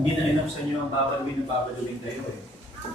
Hindi na enough sa inyo ang babaluin kayo eh.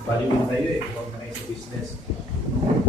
Baluin kayo eh, huwag na kayo sa business.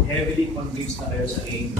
Heavily convinced na kayo sa aim.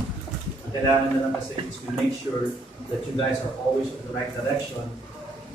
Ang kailangan na lang kasi is to make sure that you guys are always in the right direction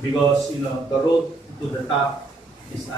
because, you know, the road to the top is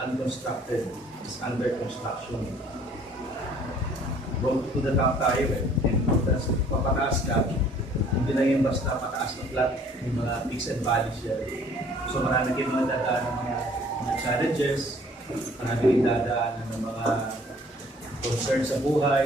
unconstructed, is under construction. Road to the top tayo eh. And that's, papataas ka, hindi lang yung basta pataas ng flat, yung mga peaks and valleys yan. So marami kayong mga dadaan ng mga challenges, marami kayong dadaan ng mga concerns sa buhay.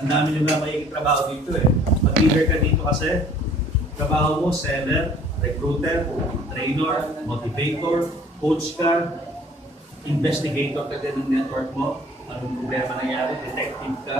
Ang dami nyo nga may trabaho dito eh. Mag-leader ka dito kasi, trabaho mo, seller, recruiter, trainer, motivator, coach ka, investigator ka din ng network mo, anong problema nangyari, detective ka,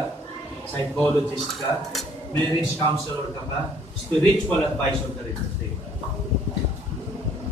psychologist ka, marriage counselor ka pa, spiritual advisor ka rin kasi.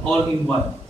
All in one.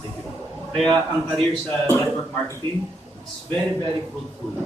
Thank you. Kaya ang career sa network marketing is very, very fruitful.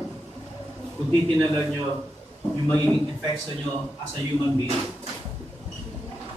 Kung titinala nyo yung magiging effects sa nyo as a human being,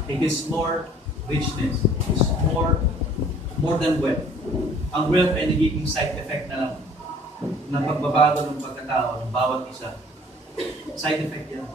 it is more richness. It's more than wealth. Ang wealth ay nagiging side effect na lang ng pagbabago ng pagkatao ng bawat isa. Side effect yan.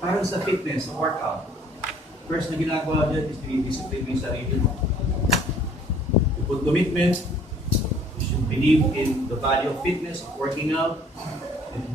Parang sa fitness, sa workout. First na ginagawa dyan is i-discipline mo yung sarili mo. You put commitments, you should believe in the value of fitness, of working out.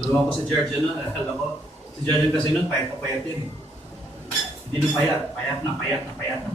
Tulungan ko si Georgian nun, alam ko. Si Georgian kasi nun, payat yan eh. Hindi na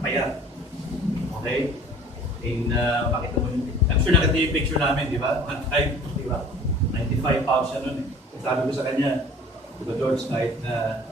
payat. Okay? And makita mo yung, I'm sure nakita yung picture namin, di ba? One time, di ba? 95 pounds siya nun eh. Sabi ko sa kanya, di ba George, kahit na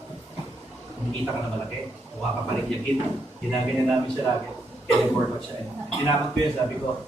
kumikita ka na malaki, mukha ka paligyakin, ginaganyan namin siya lagi, kaya workout siya. Tinakot ko yun, sabi ko,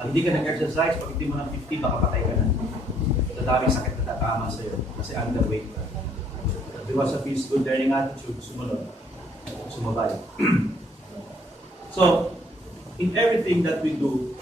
pag hindi ka nag-exercise, pag hindi mo ng 50, baka patay ka na. Sa daming sakit na tatama sa'yo, kasi underweight ka. Because of his good learning attitude, sumunod, sumabay. So, in everything that we do,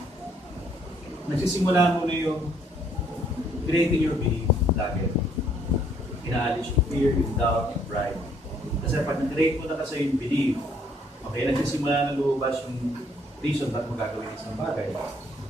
nagsisimula muna yung creating your belief lagi. Inaalis yung fear, yung doubt, yung pride. Kasi pag nag-create mo na kasi yung belief, okay, nagsisimula na lumabas yung reason ba't mo gagawin isang bagay.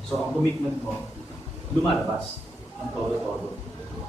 So, ang commitment mo, lumalabas ang todo-todo.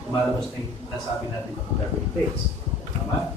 Lumalabas na yung nasabi natin ng whatever it takes. Tama?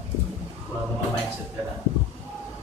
Wala naman mindset ka na.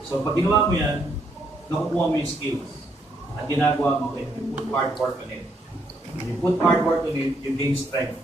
So, pag ginawa mo yan, nakukuha mo yung skills. Ang ginagawa mo, you put hard work on it. When you put hard work on it, you gain strength.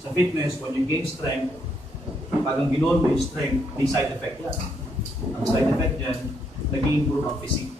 Sa fitness, when you gain strength, pag ang ginoon mo yung strength, may side effect yan. Ang side effect yan, nag-i-improve ang physique.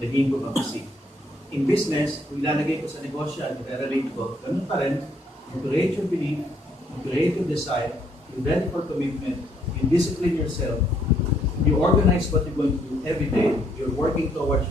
Nag-i-improve ang physique. In business, kung ilalagay ko sa negosyo, i-relate ko, ganun pa rin, you create your belief, you create your desire, you ready for commitment, you discipline yourself, you organize what you're going to do every day, you're working towards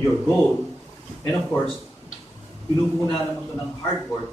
your goal, and of course, pinupuna naman ito ng hard work,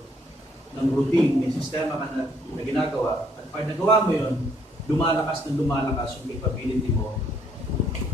ng routine, may sistema ka na ginagawa. At pag nagawa mo yun, lumalakas yung capability mo,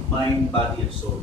mind, body, and soul.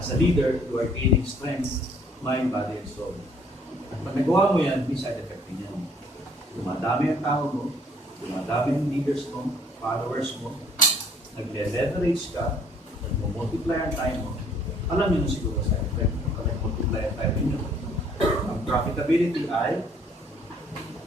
As a leader, you are gaining strength, mind, body, and soul. At pag nagawa mo yan, may side effect din yan. Dumadami ang tao mo, dumadami ang leaders mo, followers mo, nagle-leverage ka, nag-multiply ang time mo, alam nyo siguro sa effect, nag-multiply ang time nyo. Ang profitability ay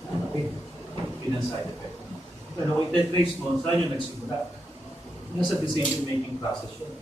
okay, yun ang side effect. Pero kung ite-trace mo, saan yung nagsimula? Nasa decision-making process yun.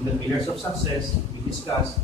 In the pillars of success, we discuss,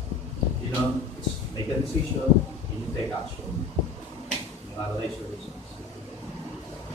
it's make a decision, and you take action. Yung analyze your results.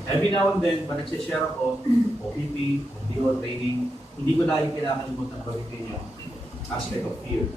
Every now and then, pag nagsishare ako, OPP, MDO, training, hindi ko lagi kinakalimutan bagitin yung aspect of fear.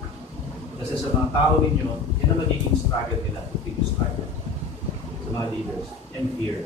Kasi sa mga tao ninyo, yan ang magiging struggle nila, biggest struggle sa mga leaders, and fear.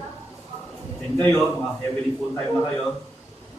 And kayo, mga heavily full-time na kayo,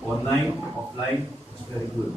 online, offline, it's very good.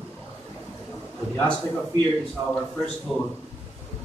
So the aspect of fear is our first goal,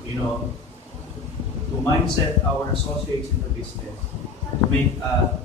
to mindset our associates in the business, to make a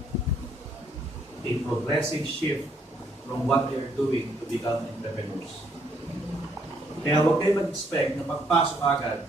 progressive shift from what they are doing to become entrepreneurs. Kaya huwag kayo mag-expect na pagpasok agad,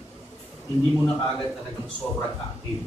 hindi mo na agad talagang sobrang active.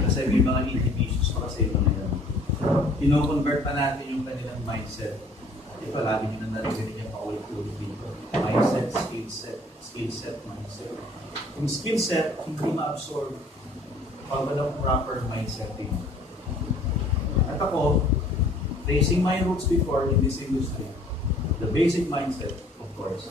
Kasi may mga inhibitions pa kasi yung mga yan. Kino-convert pa natin yung kanilang mindset. Di ba, lagi nyo na narinig yung paulit-ulit dito. Mindset, skill set, mindset. Yung skill set, hindi ma-absorb pag walang proper mindsetting. At ako, tracing my roots before in this industry, the basic mindset, of course,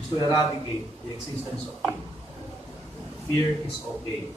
is to eradicate the existence of fear. Fear is okay.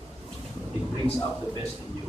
It brings out the best in you.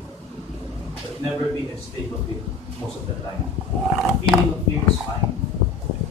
But never be a state of it most of the time. The feeling of fear is fine.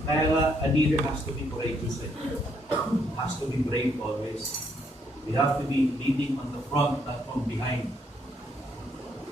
Kaya nga, a leader has to be courageous. Has to be brave always. We have to be leading on the front, not from behind.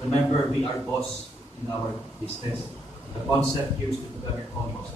Remember, we are boss in our business. The concept here is to become your own boss.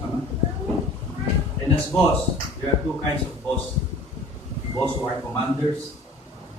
And as boss, there are two kinds of boss. Boss who are commanders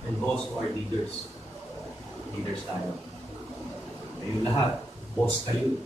and boss who are leaders. Leaders tayo. Kayo lahat, boss kayo.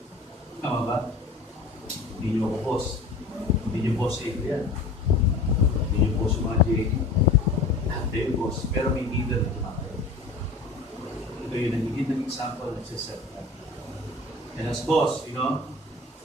Tama ba? Hindi nyo ako boss. Hindi nyo boss si Ariel. Hindi nyo boss yung mga GA. Hindi yung boss. Pero may leader na tumakay. Ito yung nagiging example ng set that. And as boss, you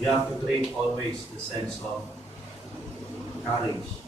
have to create always the sense of courage,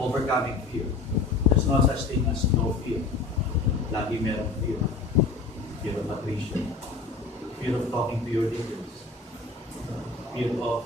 overcoming fear. There's no such thing as no fear. Lagi meron fear. Fear of attrition. Fear of talking to your leaders. Fear of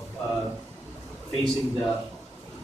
facing the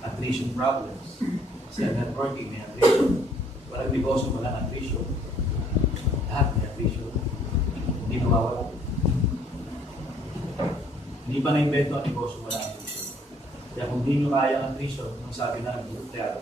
attrition problems. Kasi ang networking may attrition. Walang negosyo walang attrition. Lahat may attrition. Hindi nawawala. Hindi pa na-invento ang negosyo walang attrition. Kaya kung hindi nyo kaya ang attrition, nung sabi na, kaya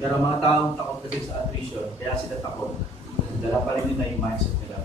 pero mga taong takot kasi sa attrition, kaya sila takot. Dala pa rin nila yung mindset nila.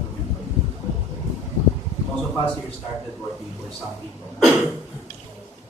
Most of us here started working for some people.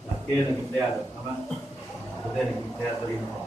At kaya naging empleyado, tama? So then, naging empleyado rin ako.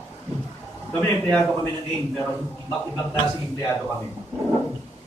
Kami, empleyado kami ng AIM, pero ibang klaseng empleyado kami.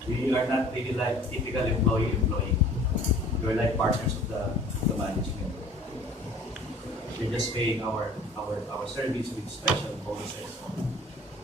We are not really like typical employee. We are like partners of the management. We're just paying our service with special bonuses.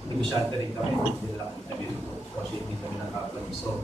Negosyante rin kami, hindi lang kami negotiating kami ng company. So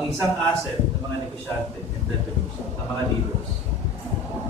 ang isang asset ng mga negosyante, entrepreneurs, ng mga leaders,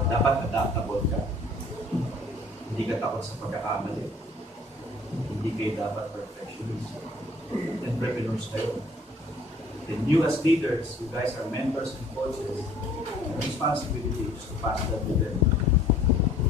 dapat adaptable ka. Hindi ka takot sa pagkakamali. Hindi kayo dapat perfectionist. Entrepreneurs kayo. Then you as leaders, you guys are mentors and coaches, your responsibility is to pass that to them,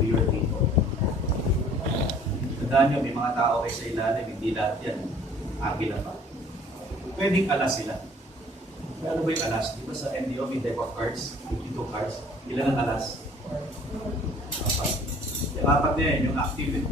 to your people. Tandaan nyo, may mga tao kayo sa ilalim, hindi lahat yan, agila pa. Pwedeng alas sila. Kaya ano ba yung alas? Di ba sa NDO may deck of cards, 52 cards, ilan ang alas? Apat. Yung apat na yan, yung active.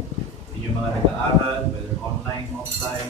Yung mga nag-aaral, whether online, offline,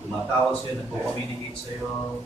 tumatawag sa'yo, nagpo-communicate sa'yo,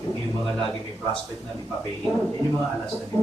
yung mga lagi may prospect na ipapayin. Yan yung mga alas na nito.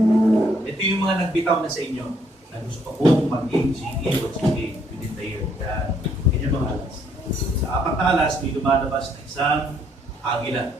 Ito yung mga nagbitaw na sa inyo na gusto pa kong mag-game GA o GA within the year. Yan yung mga alas. Sa apat na alas, may lumalabas na isang agila.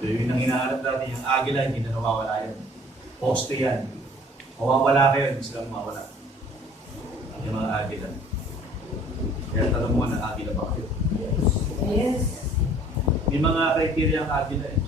So yun ang hinahanap natin, yung agila, hindi na nawawala yan. Poste yan. Mawawala kayo, hindi sila mawawala. Yung mga agila. Kaya tanong mo na agila ba kayo? Yes. May mga criteria ang agila eh.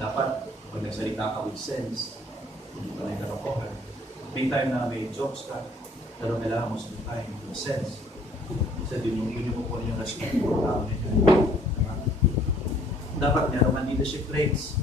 Dapat, pag nagsalita ka with sense, hindi ka na yung may time na may jokes ka, pero kailangan mo sa time with sense. Isa din yung yun yung kukunin yung respect ng tao ninyo. Dapat meron ang leadership traits,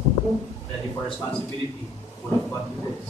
ready for responsibility, full of confidence.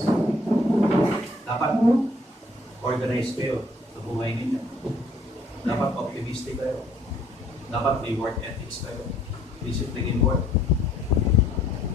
Dapat organized kayo sa buhay ninyo. Dapat optimistic kayo. Dapat may work ethics kayo. Discipline in work.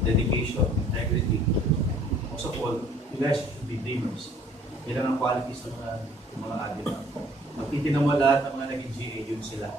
Dedication, integrity. Most of all, you guys should be dreamers. Yan ang qualities ng mga admin. Magtitignan mo lahat ng mga naging GA, yun sila.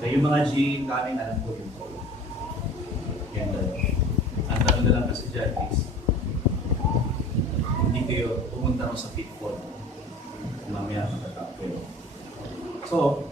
Kaya yung mga GA kaming alam ko yun po. Yan lang. Ang tanong na lang kasi dyan is, hindi kayo pumunta rin sa pitfall. Mamaya matatap kayo. So,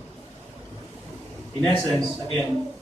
in essence, again,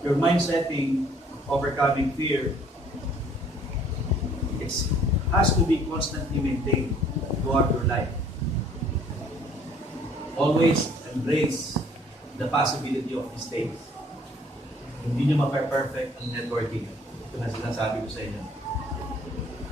your mind setting, overcoming fear, has to be constantly maintained throughout your life. Always embrace the possibility of mistakes. Hindi nyo mape-perfect ang networking. Ito na sinasabi ko sa inyo.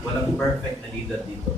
Walang perfect na leader dito.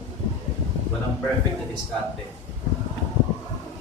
Walang perfect na diskarte.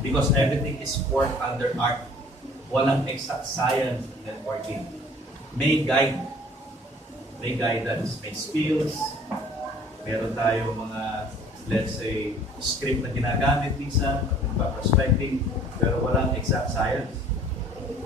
Because everything is work under art. Walang exact science in networking. May guide. May guidance. May skills. Meron tayo mga, let's say, script na ginagamit minsan, prospecting, pero walang exact science.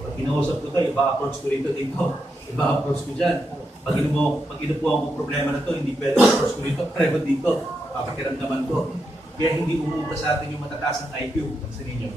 Pag kinausap ko kayo, iba approach ko rito dito, iba approach ko dyan. Pag inupuan ko problema na to, hindi pwede approach ko rito, pareho dito, papakiramdaman ko. Kaya hindi umuupa sa atin yung matataas ng IQ, pansin ninyo.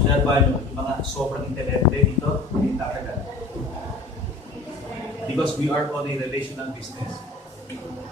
Observa nyo, yung mga sobrang intelligente dito, hindi tatagal. Because we are on a relational business.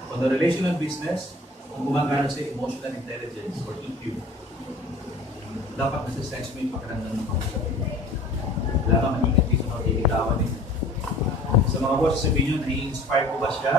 On the relational business, kung gumagana sa emotional intelligence or EQ, dapat nasa-sense mo yung pakiramdam ng kausap. Wala ka manikit dito na tiligawan eh. Sa mga boss, sabihin nyo, nai-inspire ko ba siya?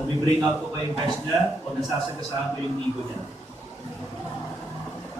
Nabi-bring out ko ba yung best niya? O nasasagasaan ko yung ego niya?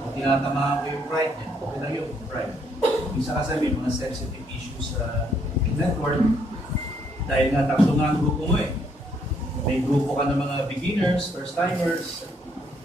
O tinatamaan ko yung pride niya? Okay lang yung pride. Minsan kasi may mga sensitive issues sa network. Dahil nga tatlo nga ang grupo mo eh. May grupo ka ng mga beginners, first-timers,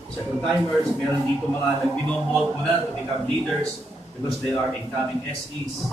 second-timers. Meron dito mga nag-binomold mo na to become leaders because they are incoming SEs.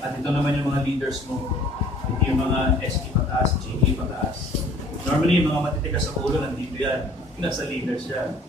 At ito naman yung mga leaders mo. Ito yung mga SE pataas, GE pataas. Normally, yung mga matitigas sa ulo, nandito yan. Nasa leaders yan.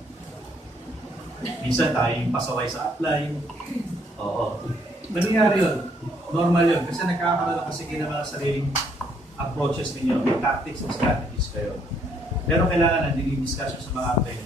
Minsan tayo yung pasaway sa apply. Oo. Nangyayari yun. Normal yun. Kasi nagkakaroon na kasi kayo ng mga sariling approaches ninyo, tactics and strategies kayo. Pero kailangan nandun yung discussion sa mga apply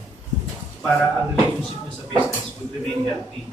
para ang relationship nyo sa business would remain healthy.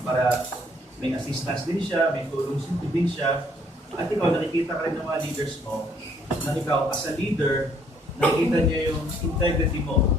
Para may assistance din siya, may tulong din siya. At ikaw, nakikita ka rin ng mga leaders mo na ikaw, as a leader, nakikita niya yung integrity mo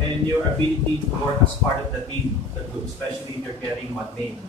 and your ability to work as part of the team, the group, especially if you're carrying one name.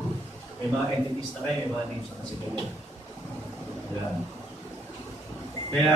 May mga entities na kayo, may mga names na kasi kayo. Yan. Kaya,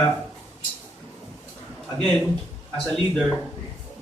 again, as a leader,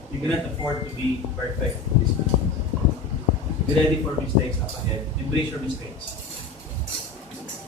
you cannot afford to be perfect in this business. Be ready for mistakes up ahead. Embrace your mistakes.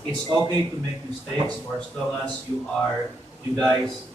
It's okay to make mistakes for as long as you guys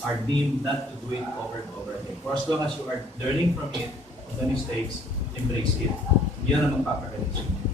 are deemed not to do it over and over again. For as long as you are learning from it, the mistakes, embrace it. Hindi na magpapagalit sa inyo.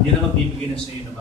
Hindi na magbibigay na sa inyo ng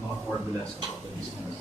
mga formulas about the business.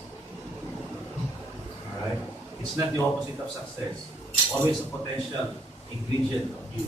Alright? It's not the opposite of success. Always a potential ingredient of you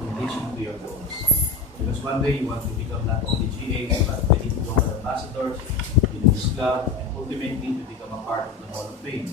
in reaching to your goals. Because one day you want to become not only GAs, but many global ambassadors, in this club, and ultimately to become a part of the Hall of Fame.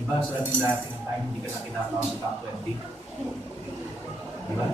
Diba? Sa ating dati ng time, hindi ka na kinakaw sa top 20. Diba?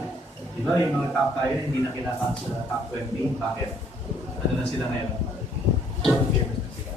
Diba yung mga top tayo, hindi na kinakaw sa top 20. Bakit? Ano na sila ngayon? Hall of Famers na sila.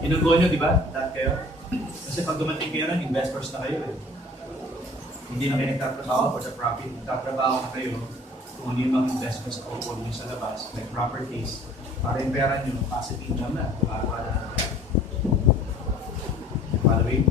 Inunggo nyo, diba? Lahat kayo? Kasi pag dumating kayo nun, investors na kayo eh. Hindi na kayo nagtatrabaho for the profit. Nagtatrabaho na kayo kung ano yung mga investments na kukuha nyo sa labas, like properties, para yung pera nyo, passive income na. Para na. Following?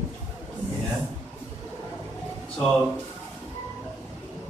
Yeah. So,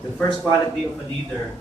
the first quality of a leader,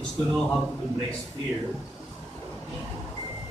is to know how to embrace fear,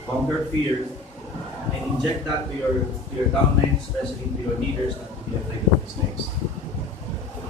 conquer fear, and inject that to your downlines, especially to your leaders, not to be afraid of mistakes.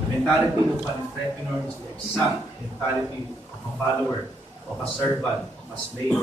The mentality of an entrepreneur is the exact mentality of a follower, of a servant, of a slave.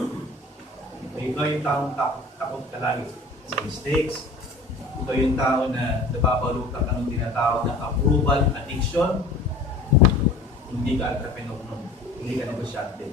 Ikaw yung taong takot ka lagi sa mistakes. Ikaw yung tao na nababalutan ka ng tinatawag na approval addiction. Hindi ka entrepreneur nun. Hindi ka negosyante.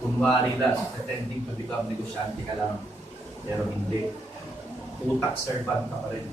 Kunwari lang, pretending to become negosyante ka lang. Pero hindi. Utak servant ka pa rin.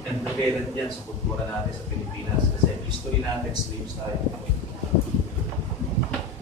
And prevalent yan sa kultura natin sa Pilipinas. Kasi history natin, slaves tayo.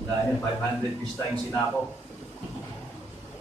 Dahil 500 years tayong sinakop.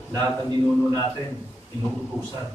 Lahat ng ninuno natin, inuutusan.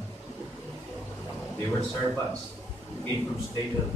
They were servants. Came from slavery.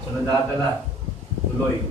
So nadadala, tuloy,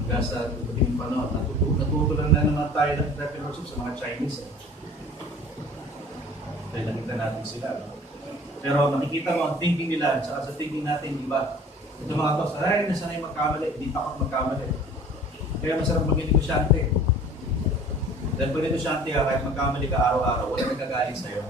hanggang sa tuloy panahon. Natutulan na naman tayo ng entrepreneurship sa mga Chinese. Dahil nakita natin sila. No? Pero makikita mo ang thinking nila, at sa thinking natin, iba. Ito mga boss, ay, nasanay magkamali, hindi takot magkamali. Kaya masarap maging negosyante. Dahil pag ito siya, kahit magkamali ka araw-araw, wala nagkagaling sa'yo.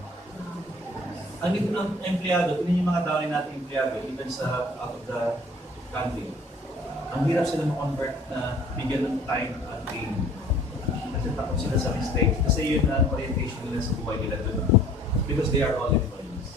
Ang dito ng empleyado, ito yung mga dami natin empleyado, even sa out of the country. Ang hirap sila ma-convert na bigyan ng time at game. Kasi takot sila sa mistakes. Kasi yun ang orientation nila sa buhay nila doon. Because they are all employees.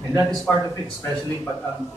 And that is part of it, especially pag ang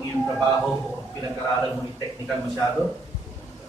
iyong trabaho o pinag-aralan mo yung technical masyado,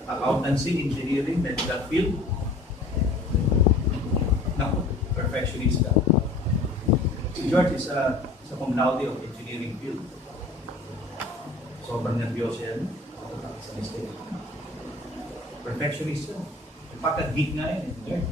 accountancy, engineering, medical field, naku, perfectionist ka. Si George is a cum laude of engineering field. Sobrang nervyoso yan sa mistake. Perfectionist yun. Pagka-geek nga yun.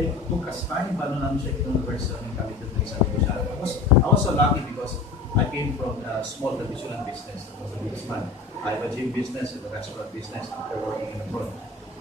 It took us time, paano namin siya i-converse ng committed na isang negosyado. I was so lucky because I came from a small traditional business. I was a Guzman. I have a gym business and a restaurant business after working in abroad.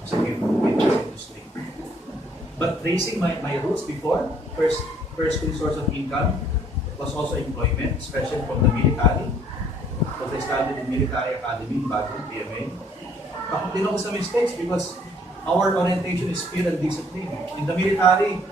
So I came from the industry. But tracing my roots before, first source of income was also employment, especially from the military. Because I studied in military academy, bago PMA. Takot din ako sa mistakes because our orientation is fear and discipline. In the military,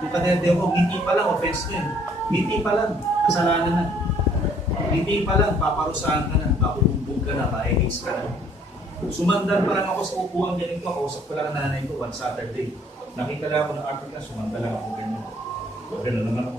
yung kadede ko, ngiti pa lang, offense na yun. Ngiti pa lang, kasalanan na. Ngiti pa lang, paparusahan ka na, papubugbog ka na, ma-haze ka na. Sumandan pa lang ako sa upuan ganito, kausap ko lang ang nanay ko one Saturday. Nakita lang ako ng Africa, sumandan lang ako ganyan. Ganun naman ako.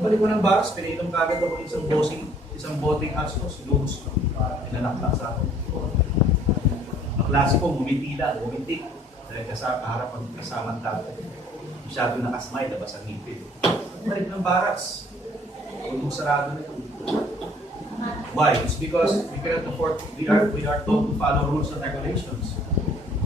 Balik ko ng bars, pinainom kagad ako isang boting astos, luhos ko. Pinanaklak sa ako. Ang klase ko, ngumiti lang, ngumiti. Dahil kaharap ang kasamang tatay. Masyado nakasmile, labas ang ngipin. Balik ng barracks. Tulong sarado na ito. Why? It's because we cannot afford, we are told to follow rules and regulations.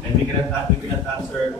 And we cannot answer,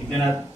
we cannot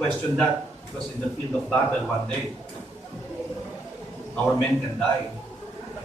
question that because in the field of battle one day, our men can die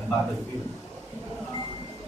in battlefield.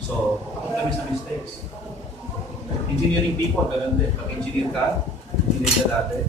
So, ako kami sa mistakes. Engineering people, ganun din. Pag engineer ka dati.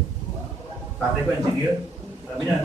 Tatay ko, engineer. Sabi niya,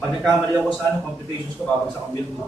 pag nagkamali ako sa computations ko, babagsak ang build ko.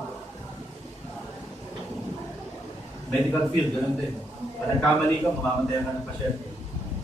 Medical field, ganun din. Pag nagkamali ka, mamamatay ka ng pasyente.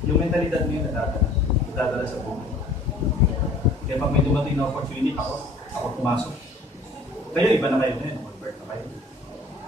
Yung mentalidad mo yun, nadadala sa buhay. Kaya pag may dumating na opportunity, ako pumasok. Kayo, iba na kayo ngayon. Convert na kayo.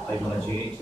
Kayo mga GH.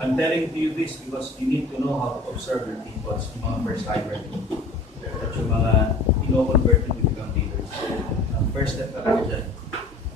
I'm telling you this because you need to know how to observe your people, yung mga first timers. At yung mga ino-convert to become leaders. Ang first step ka lang dyan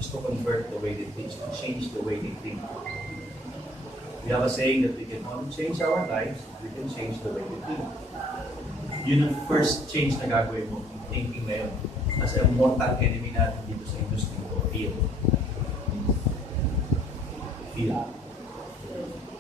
is to convert the way they think, to change the way they think. We have a saying that we can only change our lives, we can change the way we think. Yun ang first change na gagawin mo, yung thinking na yun. Kasi ang mortal enemy natin dito sa industry ko, fear. Fear.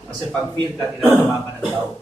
Kasi pag fear ka, tinatama ka ng tao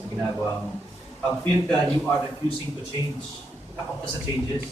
sa ginagawa mo. Pag fear ka, you are refusing to change. Takot ka sa changes.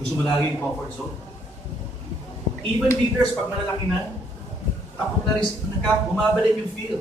Gusto mo lagi yung comfort zone. Even leaders, pag malalaki na, takot na rin, bumabalik yung fear.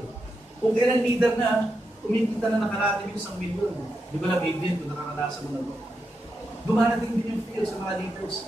Kung kailan leader na, kumikita na nakarating yung 1 milyon. Di ba na billion kung nakakalasan mo na ito? Dumarating din yung fear sa mga leaders.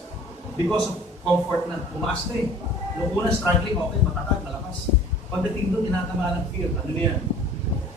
Because of comfort na, umaas na eh. Noong una, struggling, okay, matatag, malakas. Pagdating doon, tinatama ng fear. Ano yan?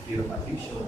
Fear of attrition.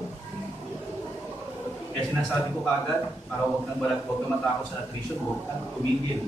Kaya sinasabi ko kagad, para huwag kang matakot sa attrition, huwag kang tumigil.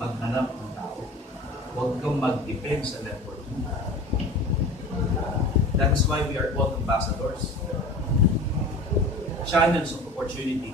Maghanap ng tao. Huwag kang mag-depend sa network. That is why we are called ambassadors. Channels of opportunity.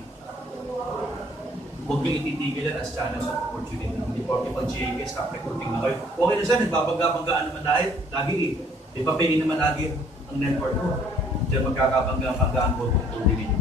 Huwag nyo ititigil yan as channels of opportunity. Hindi po pag GAK, stop recruiting na kayo. Okay na siya, nagbabangga-banggaan naman lagi eh. Di pa pili naman lagi ang network mo. Diyan magkakabangga-banggaan po kung tuloy ninyo.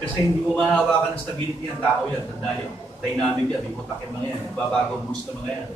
Kasi hindi mo mahawakan ng stability ng tao yan. Tanda yan. Dynamic yan. May putakin mga yan. Babago boost ng mga yan.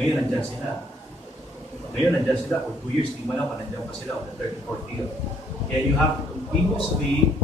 Ngayon, nandyan sila. For 2 years, di mo lang nandiyan pa sila on the 3rd, 4th year. Kaya you have to continuously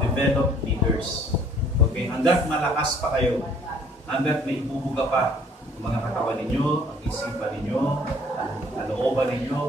develop leaders. Okay? Hanggat malakas pa kayo, hanggat may ibubuga pa ang mga katawan ninyo, ang isipan ninyo, ang kalooban ninyo,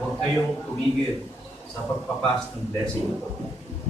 huwag kayong tumigil sa pagpapas ng blessing.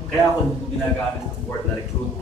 Kaya ako ginagamit ang word na recruit.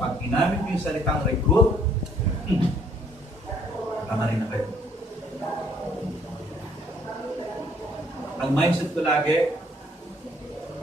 Pag ginamit mo yung salitang recruit, tama rin na kayo. Ang mindset ko lagi,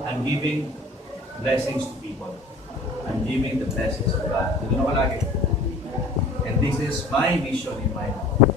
I'm giving blessings to people. I'm giving the blessings of God. Doon ako lagi. And this is my mission in my life.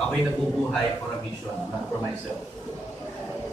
Ako'y nabubuhay for a mission, not for myself.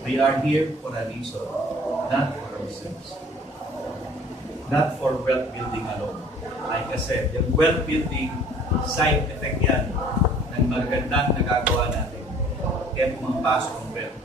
We are here for a reason, not for ourselves. Not for wealth building alone. Like I said, yung wealth building, side effect yan ng magandang nagagawa natin. Kaya pumapasok ang wealth.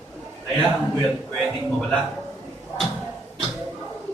Kaya ang wealth pwedeng mawala.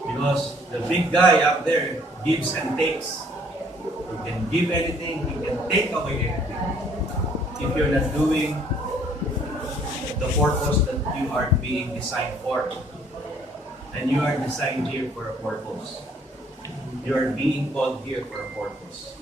Because the big guy up there gives and takes. He can give anything, he can take away anything. If you're not doing the purpose that you are being designed for, and you are designed here for a purpose. You are being called here for a purpose.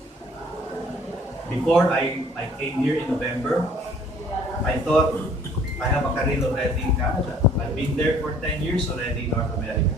Before I came here in November, I thought I have a career already in Canada. I've been there for 10 years already in North America.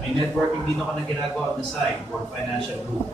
May networking din ako na ginagawa on the side for financial group.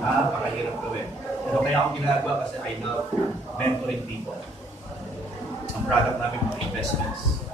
Pakahirap gawin. Pero kaya ako ginagawa kasi I love mentoring people. Ang product namin mga investments.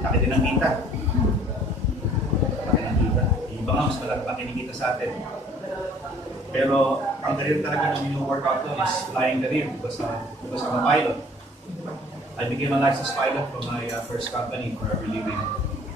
Laki din ang kita. Laki ng kita. Iba nga, mas malaki pa kinikita sa atin. Pero ang career talaga ng workout ko is flying career because I'm a pilot. I became a licensed pilot from my first company for a living.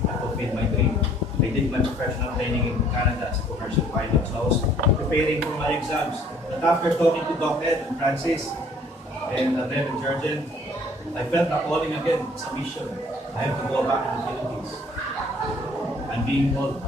I fulfilled my dream. I did my professional training in Canada as a commercial pilot. So I was preparing for my exams. But after talking to Doc Ed and Francis and Rev and Jurgen, I felt a calling again. It's a mission. I have to go back to the Philippines. I'm being called.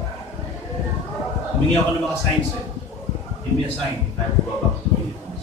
Humingi ako ng mga signs eh. Give me a sign if I have to go back to the Philippines.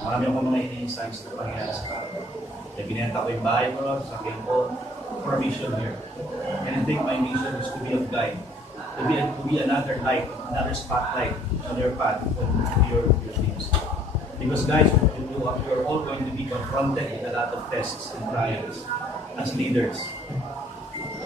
Marami ako mga signs na pangyayari sa Canada. Kaya binenta ko yung bahay ko, sakin ko, for a mission here. And I think my mission is to be a guide, to be another light, another spotlight on your path, on your dreams. Because guys, you're all going to be confronted with a lot of tests and trials as leaders.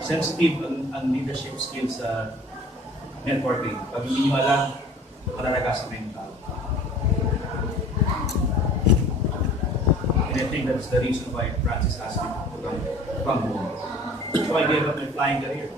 Sensitive ang leadership skills sa networking. Pag hindi nyo alam, mananagasan na yung tao. And I think that's the reason why Francis asked me to come home. So I gave up my flying career.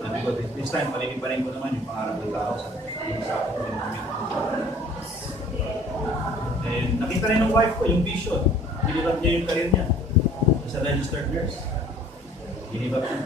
Because this time, paliliparin ko naman yung pangarap ng tao sa and nakita rin ng wife ko yung vision. Ginibat niya yung career niya. As a registered nurse. Ginibat niya.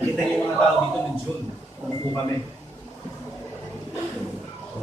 Nakita niya yung mga tao dito ng June. Umupo kami. So,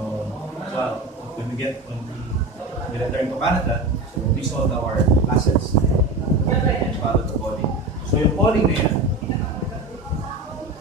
when we return to Canada, so we sold our assets and followed the calling. So yung calling na yan,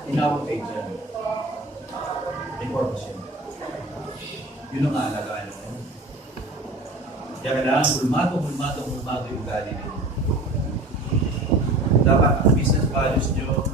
inawag kay Jen. May purpose yun. Yun ang aalagaan mo. Kaya kailangan hulmato yung ugali nyo. Dapat ang business values nyo,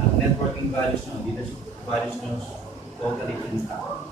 ang networking values nyo, ang leadership values nyo, totally intact.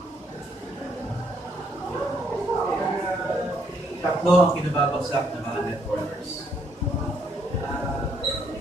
Tatlo ang kinababagsak ng mga networkers.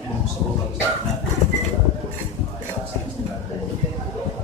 Yung gusto ko bagsak natin.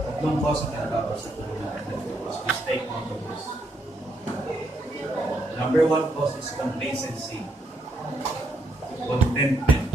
Tatlong cause ang kinababagsak ng mga networkers. Please take note of this. Number one cause is complacency. Contentment.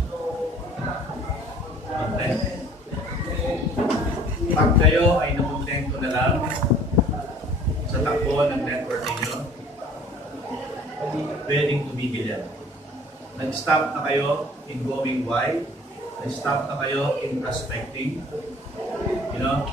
Contentment. Pag kayo ay nakontento na lang sa takbo ng network ninyo, pwedeng tumigil yan. Nag-stop na kayo in going wide. Nag-stop na kayo in prospecting. You know,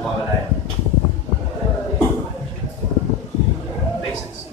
wala yan. Complacency.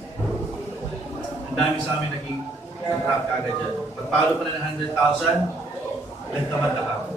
Ang dami sa amin naging trap kagad dyan. Pagpalo pa na ng 100,000, nagtamad na ako.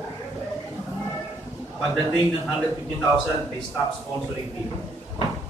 Pagdating ng 150,000, they stop sponsoring people.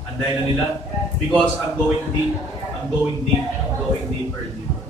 Ang dahil na nila, because I'm going deep, I'm going deeper and deeper.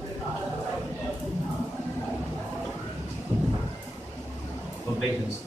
Complacency.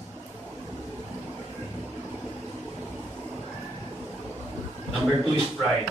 Number 2 is pride.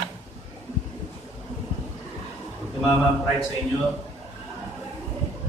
Kung tumama ang pride sa inyo,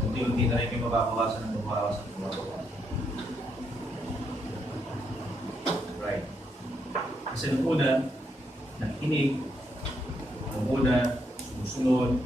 unti-unti na rin kayo mababawasan ng mababawasan. Pride. Kasi nung una, nakikinig, nung una, sumusunod.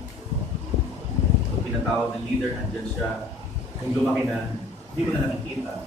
Kung pinatawag ng leader, andyan siya. Kung lumaki na, hindi mo na nakikita.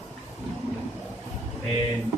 And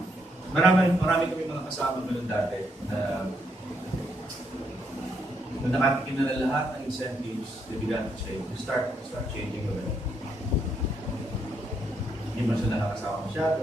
marami kami mga kasama mo dati na nung nakatikim na lahat ng incentives, they began to change. They start changing already. Hindi man sila nakakasama masyado.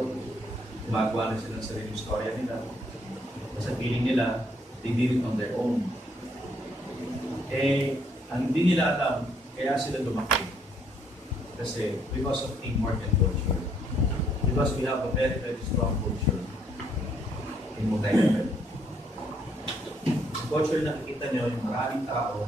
Gumagawa na sila ng sariling storya nila. Kasi feeling nila, they did it on their own. Eh, ang hindi nila alam, kaya sila lumaki. Kasi because of teamwork and culture. Because we have a very, very strong culture in multi-level. Yung culture na nakikita nyo, yung maraming tao,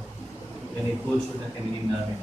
yan yung culture na kininim namin.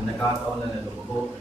Na nagkataon na lumugo.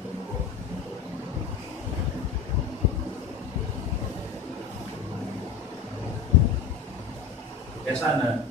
Kaya sana,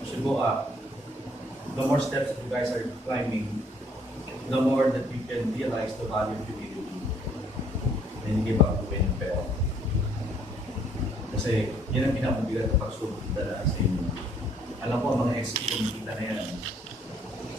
as you go up, the more steps that you guys are climbing, the more that you can realize the value of humility and give up when you fail. Kasi yun ang pinakabigat na pagsubok dala sa inyo. Alam ko, ang mga SE kumikita na yan.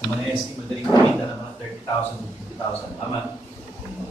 Ang mga SE madaling kumita ng mga 30,000 to 50,000. Tama?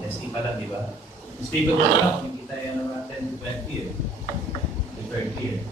SE pa lang, di ba? Stable ko lang, kumikita yan ng mga 10 to 20 eh. To 30 eh.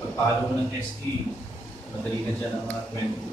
Pagpalo mo ng SE, madali na dyan ang mga 20 to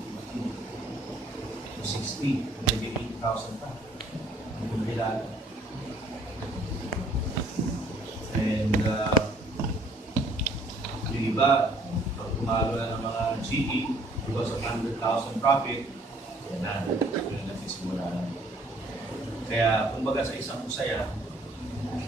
50 to 60, maybe 8,000 pa. Hindi ko kilala. And yung iba, pag tumalo na ng mga GE, because of 100,000 profit, yan na, yun nagsisimula na. Kaya, kumbaga sa isang usaya,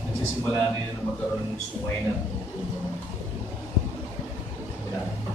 nagsisimula na yun na magkaroon ng sumay na.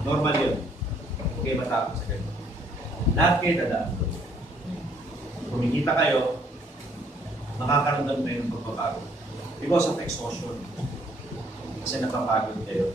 Normal yun. Okay, matapos sa ganun. Lahat kayo dadaan. Kumikita kayo, makakaramdam kayo ng pagbabago. Because of exhaustion. Kasi napapagod kayo.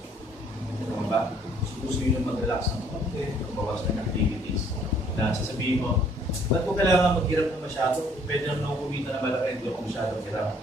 Ano ba? Gusto nyo mag-relax ng konti, magbawas ng activities. Na sasabihin mo, ba't ko kailangan maghirap na masyado? Pwede naman ako kumita na malaki, hindi ako masyadong hirap.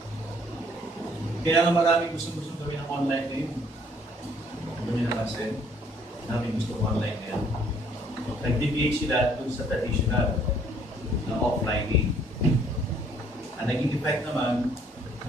Kaya nga maraming gusto gawin ng online ngayon. Ano nyo napansin? Maraming gusto online ngayon. Nag-deviate sila dun sa traditional na offlining. Ang naging effect naman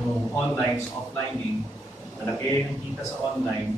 ng online sa offlining, malaki yung kita sa online,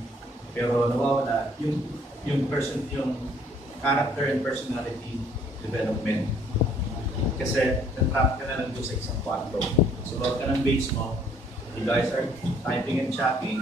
pero nawawala yung character and personality development. Kasi natrap ka na lang doon sa isang kwarto. Sulat ka ng base mo, you guys are typing and chatting,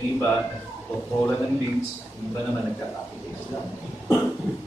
yung iba, nagpo-follow ng links, yung iba naman nagka-copy-paste lang.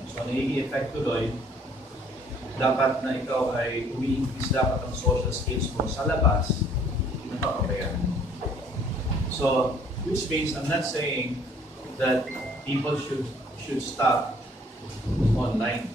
So, nagiging effect tuloy, dapat na ikaw ay umi-increase dapat ang social skills mo sa labas, napapabayaan mo. So, which means I'm not saying that people should stop online.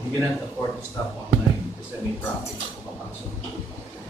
You cannot afford to stop online kasi may profit na papasok.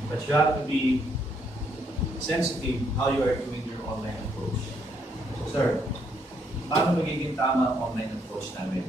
But you have to be sensitive how you are doing your online approach. So, sir, paano magiging tama ang online approach namin?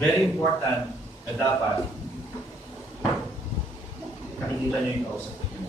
Very important na dapat nakikita nyo yung kausap nyo.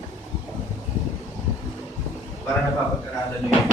Para napapagkaralan nyo yung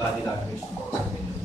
body language ng kausap nyo.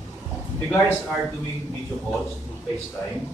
If you guys are doing video calls through FaceTime,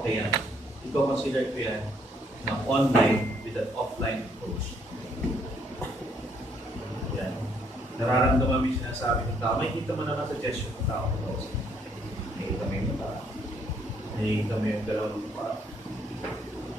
okay yan. Ikaw consider ko yan na online with an offline approach. Yan. Nararamdaman mo yung sinasabi ng tao. Makikita mo naman sa gesture ng tao. Nakikita mo yung mata. Nakikita mo yung galaw ng mata.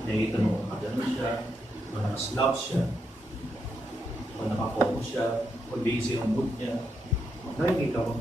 Nakikita mo kung magano siya, kung nakaslap siya, kung nakafocus siya, kung busy ang mood niya. Nakikita mo.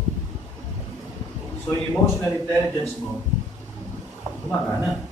So, yung emotional intelligence mo, gumagana.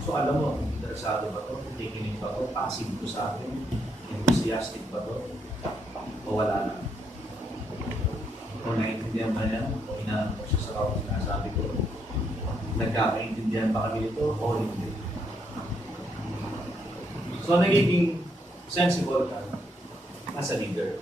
So, alam mo, interesado ba ito? Kikinig ba ito? Passive ito sa akin? Enthusiastic ba ito? O wala na? Kung naiintindihan ba niya? O inaanap siya sa kawang sinasabi ko? Nagkakaintindihan ba kami ito? O hindi? So, nagiging sensible ka as a leader.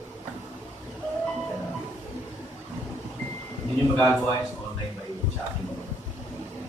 Hindi nyo magagawa sa online by chatting mo.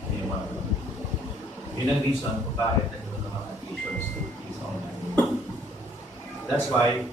Hindi nyo magagawa. Yun ang reason kung bakit nagkaroon ng mga applications sa online. That's why,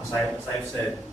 As I've said,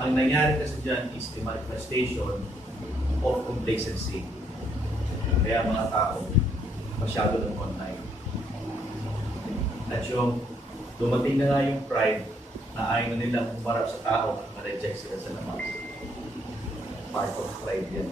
ang nangyari kasi dyan is the manifestation of complacency. Kaya mga tao, masyado ng online. At yung dumating na nga yung pride na ayaw na nilang umarap sa tao at ma-reject sila sa labas. Part of pride yan.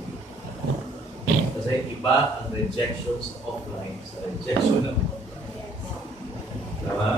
Kasi iba ang rejection sa offline sa rejection ng online. Tama?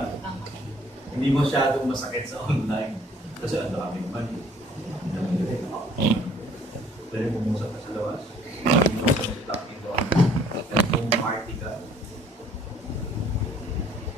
Hindi masyadong masakit sa online. Kasi ang dami naman. Pwede pumusap ka sa labas. Hindi mo sa talking doon. At kung party ka,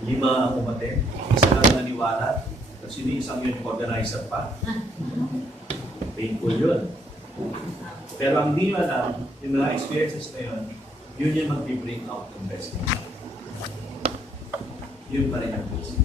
5 ang umaten, isa lang naniwala, kasi hindi isang yun yung organizer pa. Painful yun. Pero ang di nyo alam, yung mga experiences na yun, yun yung mag-bring out ng best. Yun pa rin ang best.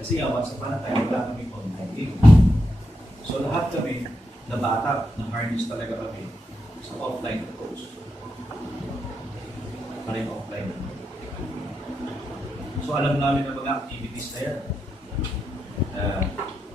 Kasi nga, once upon a time, wala kami online game. So lahat kami, na bata, na harness talaga kami sa offline approach. Maring offline naman. So alam namin ang mga activities na yan.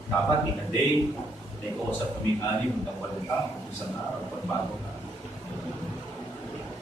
Dapat in a day, may kausap kami 6 hanggang 8 tao, isang araw, pagbago ka.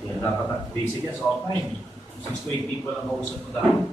Yan dapat at basic yan sa offline. 6 to 8 people ang kausap mo dahil.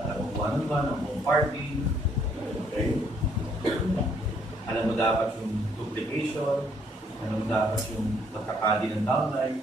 Alam mo one-on-one, ang home party. Okay? Alam mo dapat yung duplication, alam mo dapat yung pagkakali ng downline.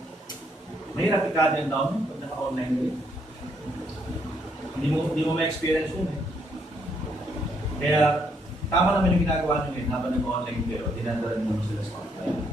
Mahirap ikali ng downline pag naka-online mo yun. Hindi mo ma-experience yun eh. Kaya, tama naman yung ginagawa nyo ngayon habang nag-online kayo, dinadala nyo sila sa offline.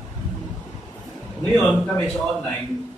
Ngayon, kami sa online,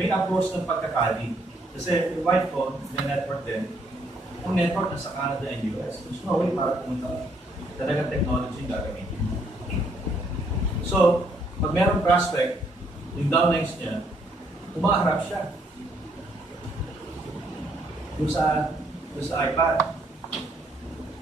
may approach ng pagkakali. Kasi yung wife ko, may network din. Ang network nasa Canada and US. There's no way para pumunta. Talagang technology yung gagamitin. So, pag merong prospect, yung downlines niya, umaharap siya. Doon sa iPad.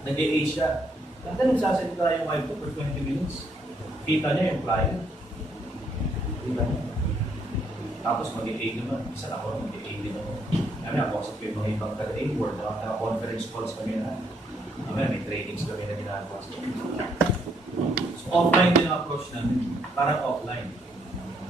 Nag-i-A siya. At then, nagsasalita yung wife ko for 20 minutes. Kita niya yung flyer. Kita niya. Tapos mag-i-A naman. Isa ako, mag-i-A din ako. Kami, ako sa mga ibang taga-inward. Naka-conference calls kami na. May trainings kami na ginagawa. So, offline din ang approach namin. Parang offline.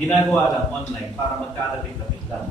Ginagawa lang online para magkalapit-lapit lang.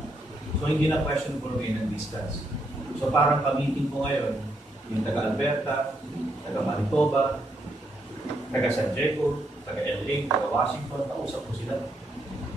So, hindi na questionable ngayon ng distance. So, parang ka-meeting ko ngayon, yung taga-Alberta, taga-Manitoba, taga-San Diego, taga-LA, taga-Washington, kausap ko sila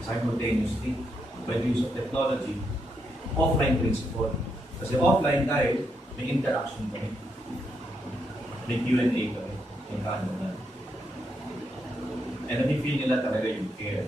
simultaneously by the use of technology, offline principle. Kasi offline dahil may interaction kami. May Q&A kami. Yung kaano na. And na-feel nila talaga yung care.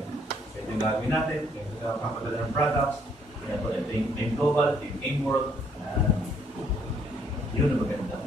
So, ito yung gagawin natin, yung kapapadala ng products, ito yung AIM Global, ito yung AIM World, yun ang maganda.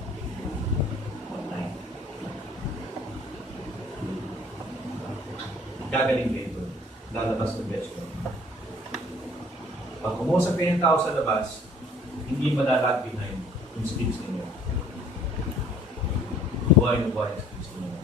Online. Gagaling kayo ito. Lalabas ng best ko. Pag kumusap kayo ng tao sa labas, hindi malalag behind yung speech ninyo. Buhay na buhay yung speech ninyo.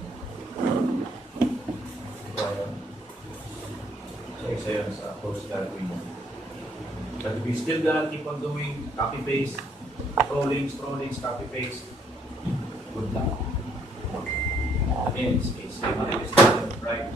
So, isa yun sa approach gagawin mo. But we still gonna keep on doing copy-paste, scrollings, copy-paste. Good luck. In this case, may manifestation of pride.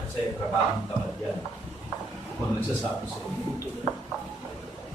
Kasi trabahang tamad yan. Kung nagsasabi sa inyo.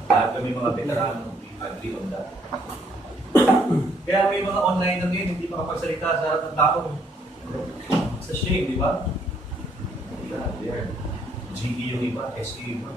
Lahat kami mga veterano, we agree on that. Kaya may mga online na ngayon, hindi makapagsalita sa harap ng tao. It's a shame, di ba? There. GE yung iba, SE yung iba.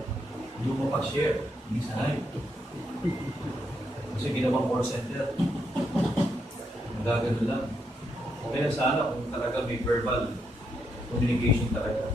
Hindi mo pa-share, hindi sanay. Kasi ginawang call center. Nagagano lang. Okay na sana kung talaga may verbal communication talaga.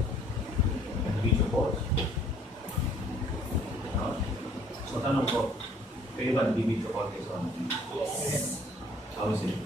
And video calls. So tanong ko, kayo ba nag-video call kayo sa online? Yes. How is it?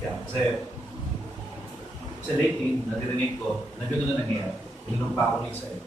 Yeah, kasi lately, narinig ko, na gano'n na nangyayari. Tinulong pa ako ng isa eh.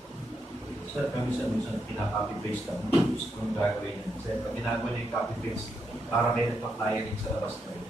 So, minsan pinaka-copy-paste lang. Gusto kong gagawin yan. Kasi pag ginagawa niya yung copy-paste, para kayo nagpa-flyer sa labas na rin.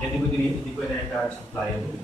Hindi ko na-encourage sa flyer rin.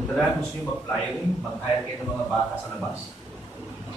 Kung talagang gusto nyo mag-flyering, mag-hire kayo ng mga bata sa labas.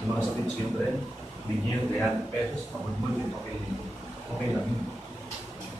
Yung mga street children, hindi nyo yung 300 pesos, mabulbul din, okay lang yun.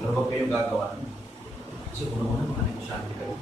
Pero huwag kayong gagawa nun. Kasi kung naman mga negosyante kayo.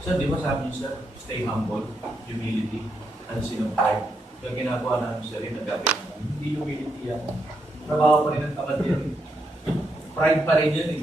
Sir, di ba sabi niyo, sir, stay humble, humility, and sin of pride. Yung ginagawa namin, sir, yung nagabi namin. Hindi humility yan. Trabaho pa rin ang tamad yan. Pride pa rin yan eh.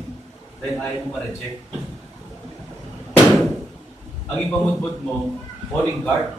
Dahil ayaw mo ma-reject. Ang ipamutbot mo, calling card.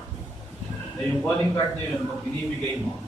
Na yung calling card na yun, pag binibigay mo,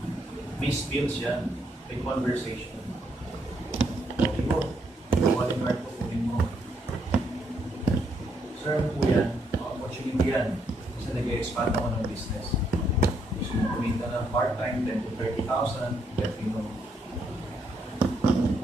may skills yan. May conversation. Okay po. Yung calling card po, kunin mo. Sir, ano po yan? Opportunity yan. Kasi nag-expand ako ng business. Gusto mo kumita ng part-time, 10 to 30,000, let me know.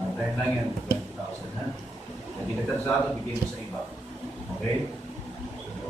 Part-time lang yan, 20,000 ha. Hindi nagtansado, bigay mo sa iba. Okay? So,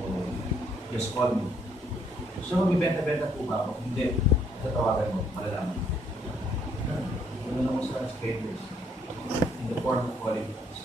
just call me. So, magbibenta-benta po ba ako? Hindi. Tatawagan mo, malalaman. Ano naman sa schedules? In the form of calling cards.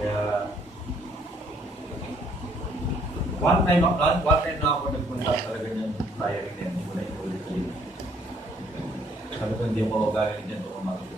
Kaya, one time na ako nagpunta talaga niyan, tayo rin yan, hindi ko na inulit. Sabi ko, hindi ako gagaling dyan, doon makikita.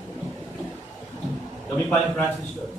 Kami pa yung Francis yun.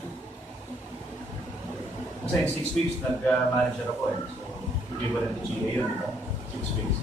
Kasi in 6 weeks, nag-manager ako eh. So, equivalent to GA yun, diba? 6 weeks.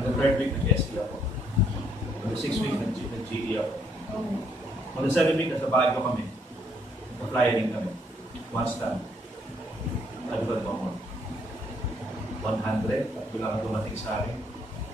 On the 3rd week, nag-SE ako. On the 6th week, nag-GE ako. On the 7th week, nasa Baguio kami. Nag-flyering kami. Once time. Sabi ko ito mo. 100, at lang ang dumating sa akin.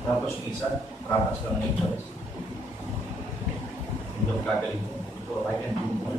Tapos yung isa, rapas lang ng interest. Hindi ako kagaling mo. Ito, I can do more.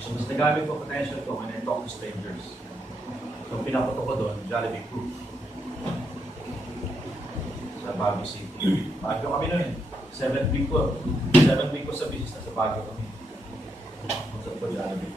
So, mas nagamit ko potential ko when I talk to strangers. So, pinaputo ko doon, Jollibee Proof. Sa Baguio City. Baguio kami nun eh. 7th week ko. 7th week ko sa business na sa Baguio kami. Masap ko Jollibee.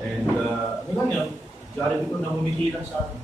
And, ano lang yan, Jollibee ko na humiti lang sa akin.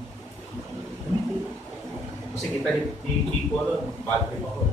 Kasi kita ni Kiko doon, bad trip ako.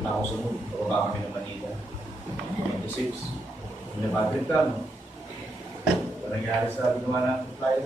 Wala ako sunod. Pababa kami ng Manila. 26. May bad trip ka, no? Wala nangyari sa ginawa ng flyer.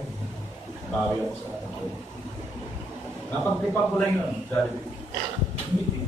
Bawi ako sa akin. Napag-tripan ko lang yun, Jollibee. Meeting.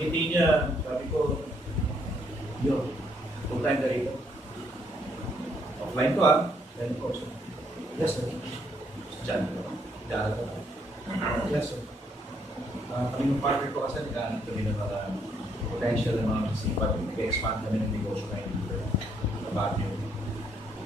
Meeting niya, sabi ko, yun, full time na rito. Offline ko then ko. Yes, sir. Diyan ko. Diyan ko. Yes, sir. Kami ng partner ko kasi nag-aanap kami ng mga potential ng mga sipag. Nag-expand kami ng negosyo ngayon dito sa Baguio.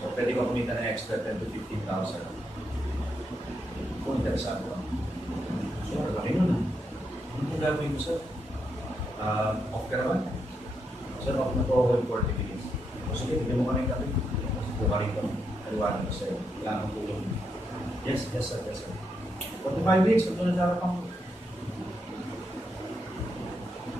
So, pwede ko kumita ng extra 10 to 15,000. Kung interesado ka. So, laki nun. Ano yung gagawin ko, sir? Off ka naman. Sir, off na po ako in 40 minutes. O sige, bigyan mo kami kami. Bumalik ko. Kaliwanan ko sa'yo. Kailangan ko tulong. Yes, yes, sir, yes, sir. 45 days, ito na sa harapan ko.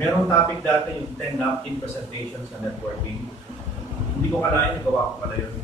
Merong topic dati yung 10 napkin presentations sa networking. Hindi ko kalain, nagawa ko pala yun.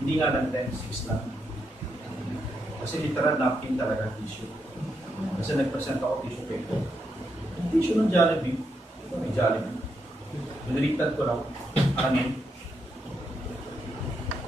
Hindi nga lang 10, 6 lang. Kasi literal napkin talaga tissue. Kasi nag-present ako tissue paper. Tissue ng Jollibee. Ito may Jollibee. Nililigtad ko lang. Anin.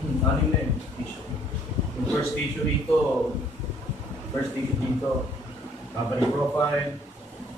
Anin na yun, tissue. Yung first tissue dito, company profile,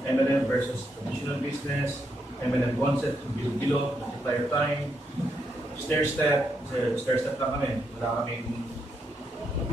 M&M versus traditional business, M&M concept to build below, multiplier time, stair step lang kami. Wala kaming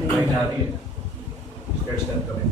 binary. Stair step kami.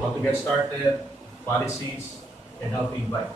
How to get started, policies, and how to invite.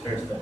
Stair step.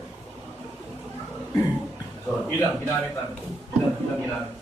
So, ilang ginamit namin. Ilang ginamit.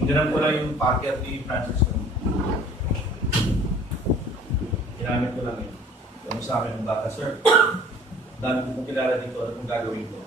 Ginamit ko lang yung packer ni Francis. Ginamit ko lang yun. Yung sa akin ng bata, sir, dami ko kilala dito, ano kung gagawin ko.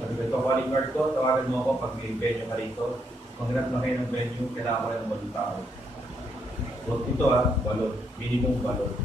Sabi ko, ito calling card ko, tawagan mo ako pag may venue ka rito. Kung hinap na kayo ng venue, kailangan ko lang ng 8 tao. Huwag ito balot. Minimum balot.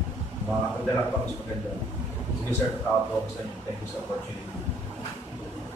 Mga kadala pa mas maganda. Sige sir, tawag ko sa inyo. Thank you sa opportunity.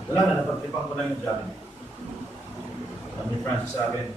Wala na, napagtripan ko lang yung Jollibee. Sabi ni Francis sa akin,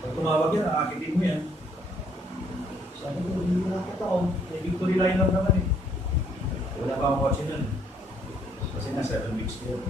pag tumawag yan, aakitin mo yan. Sabi ko, hindi na kita ako. May victory line lang naman eh. Wala pa akong kotse nun. Kasi na 7 weeks ko.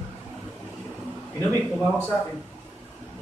In a week, tumawag sa akin.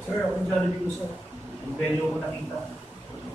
Sir, ako yung Jollibee ko, sir. Yung venue ko nakita.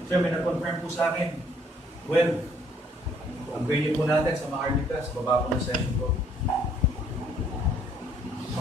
Sir, may nag-confirm po sa akin. Well, ang venue po natin sa Maharlika, sa baba po ng session ko.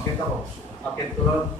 Akit ako. Akit ko ron.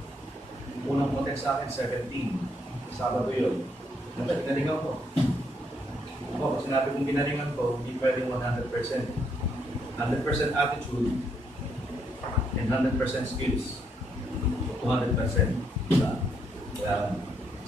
Unang motel sa akin, 17. Sabado yun. Ginalingan ko. Ako, pag sinabi kong ginalingan ko, hindi pwedeng 100%. 100% attitude and 100% skills. So, 200%. Diba?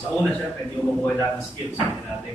Sa una, syempre, hindi mo makuha lahat ng skills. Hindi natin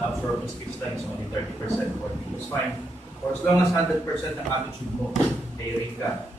absorb yung skills lang. So, only 30% for me was fine. For as long as 100% ng attitude mo, daring ka,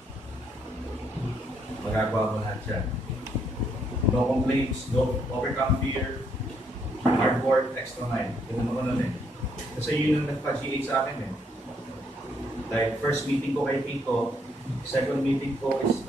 magagawa mo lahat siya. No complaints, don't overcome fear, hard work, extra mile. Yun naman nun eh. Kasi yun ang nagpa-GA sa akin eh. Like, first meeting ko kay Tito, second meeting ko is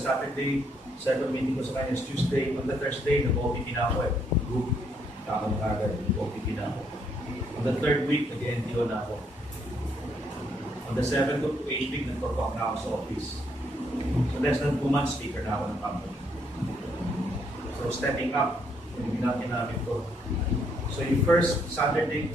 Saturday, second meeting ko sa kanya is Tuesday. On the Thursday, nag-OPT na ako eh. Group, kakang agad, nag-OPT na ako. On the third week, nag-NTO na ako. On the 7th to 8th week, nag-perform na ako sa office. So less than 2 months, speaker na ako ng company. So stepping up, yung ginamit ko. So yung first Saturday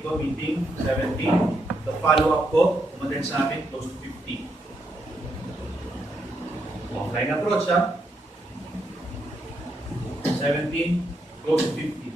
ko, meeting, 17. The follow-up ko, umaten sa amin, close to 50. Offline approach, ha? 17, close to 50.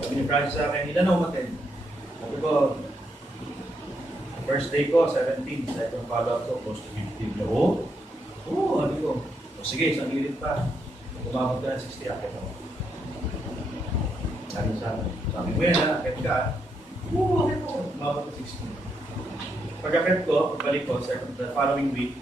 Sabi ni Francis sa akin, ilan na umaten? Sabi ko, first day ko, 17. Second follow-up ko, close to 50. Oo, sabi ko. O sige, isang lilit pa. Kumabot ka ng 60, akit ako. Sabi mo yan, akit ka. Oo, akit ako. Kumabot ng 60. Pag-akit ko, pagbalik ko, the following week,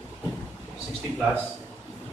60 plus.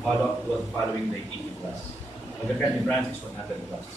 Follow-up ko, the following day, 80 plus. Pag-akit ni Francis, 100 plus.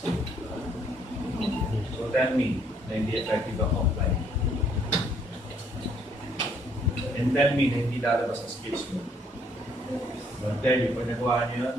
So tell me, na hindi effective ang offline. And tell me na hindi lalabas ang skills mo. I'll tell you, pag nagawa niyo yun,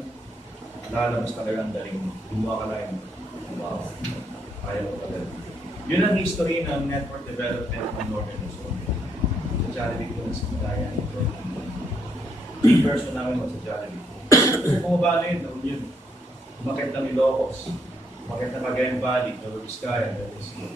lalabas talaga ang daling mo. Gumawa ka lang. Wow. Ayaw ko talaga. Yun ang history ng network development ng Northern Luzon. Sa Jollibee ko na sa Madaya. Yung person namin mo sa Jollibee. Kasi bumaba na yun, noon yun. Umakit ng Ilocos. Umakit ng Cagayan Valley, Nueva Vizcaya, Nueva Ecija.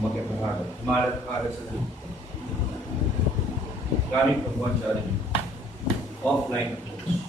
Umakit ng agad. Umalat ng agad sa dito. Coming from one Jollibee. Offline approach.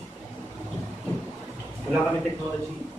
Wala kami technology.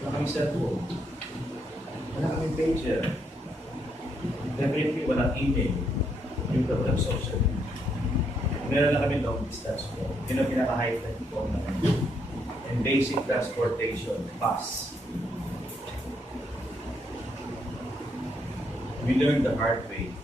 Wala kami cellphone. Wala kami pager. Definitely walang email. Yung walang social. Meron na kami long distance po. Yun ang pinaka-high-tech po namin. And basic transportation, bus. We learned the hard way.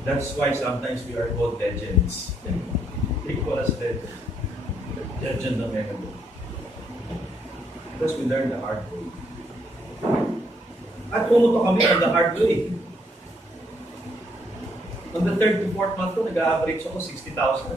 That's why sometimes we are called legends. They call us legends. Legend ng Mexico. Because we learned the hard way. At pumuto kami on the hard way. On the 3rd to 4th month ko, nag-average ako 60,000.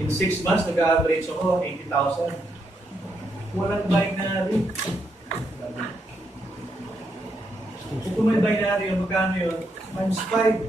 In 6 months, nag-average ako 80,000. Walang binary. Kung may binary yun, magkano yun? Times 5.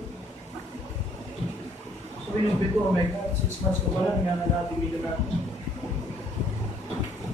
So, inubit ko, oh my God, 6 months ko pala, nga natin million na.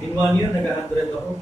In 1 year, nag-100 ako.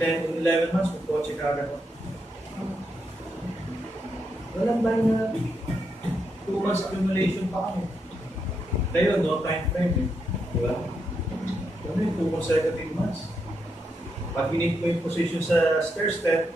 10 to 11 months, mag-kotse ka agad ako. Walang binary. 2 months accumulation pa kami. Tayo, no time frame eh. Diba? Ano yung 2 consecutive months? Pag binake mo yung position sa stair step,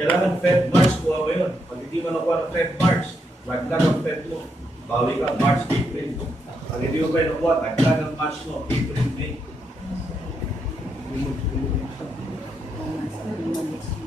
kailangan Feb, March, kuha mo yun. Pag hindi mo nakuha ng Feb, March, maglag ang Feb mo. Bawi ka, March, April. Pag hindi mo pa yung nakuha, maglag ang March mo, April, May.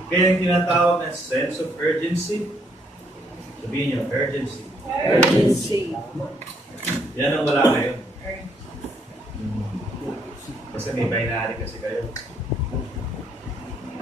Kaya yung tinatawag na sense of urgency, sabihin nyo, urgency. Urgency. Yan ang wala kayo. Kasi may binary kasi kayo.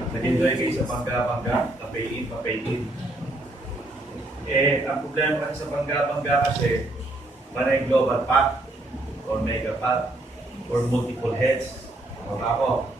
Nag-enjoy kayo sa bangga-bangga, papay-in. Eh, ang problema kasi sa bangga-bangga kasi, Panay global pack or mega pack or multiple heads. O ako,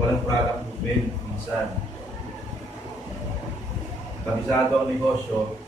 walang product movement minsan. Kabisado ang negosyo,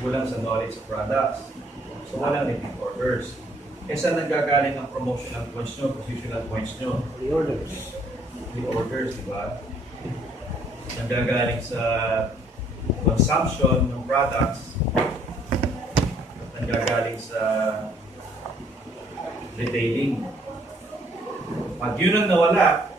kulang sa knowledge sa products. So walang repeat orders. E saan nanggagaling ang promotional points nyo, positional points nyo? Pre-orders. Pre-orders, di ba? Nanggagaling sa consumption ng products, nanggagaling sa retailing. Pag yun ang nawala,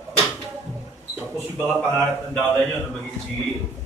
tapos yung mga pangarap ng dollar nyo na maging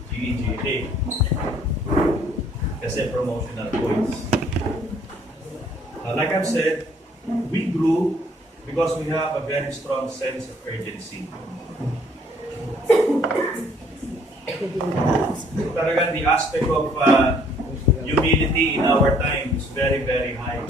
GA. Kasi promotional points. Like I've said, we grew because we have a very strong sense of urgency. So talagang the aspect of humility in our time is very, very high.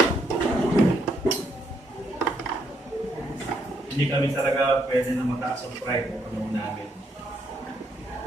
Hindi kami talaga pwede na mataas ang pride ng panahon namin.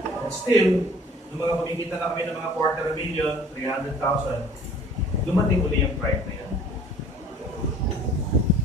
But still, nung mga kumikita na kami ng mga 250,000, 300,000, dumating uli yung pride na yan.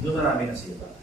Doon marami nasira.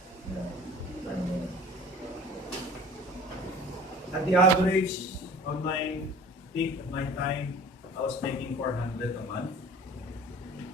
At the average, on my peak, at my time, I was making 400 a month.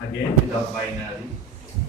Again, without binary.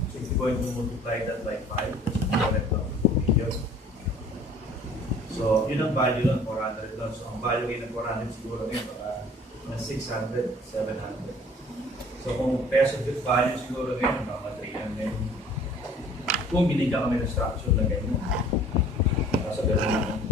So if you're going to multiply that by 5, that's 2 million. So, yun ang value nun, 400 nun. So, ang value ngayon ng 400 siguro ngayon, baka 600, 700. So, kung peso with value siguro ngayon, baka 300. Kung binigyan kami ng structure na ganyan. Sa gano'n ng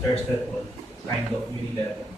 stair-step or kind of uni-level.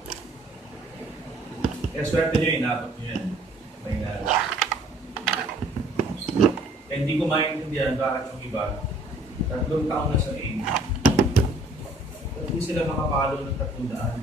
Kaya swerte nyo, inabot nyo yan. May hindi ko maintindihan bakit yung iba, 3 taon na sa aim, hindi sila makapalo ng 300.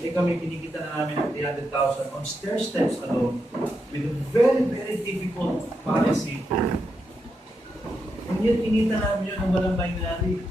Hindi kami kinikita na namin ng 300,000 on stair steps alone with a very, very difficult policy. And yet, kinita namin yun ng walang binary.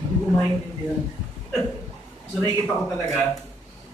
Hindi ko maintindihan. So nakikita ko talaga,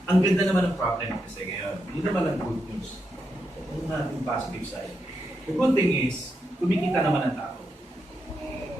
ang ganda naman ng problem kasi ngayon. Hindi naman ang good news. Ano natin positive side. The good thing is, kumikita naman ang tao.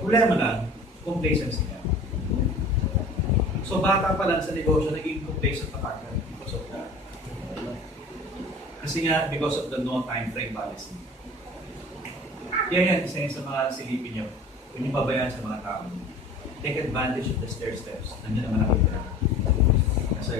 Problema lang, complacency niya. So bata pa lang sa negosyo, naging complacent na partner because of that. Kasi nga, because of the no time frame policy. Yan, isa yun sa mga silipin nyo. Kung yung pabayaan sa mga tao. Take advantage of the stair steps. Nandiyan naman nakita. Kasi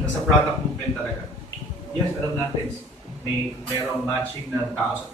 nasa product movement talaga. Yes, alam natin, merong matching ng tao sa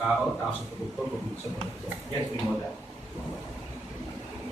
produkto, produkto sa produkto. Yes, we know that.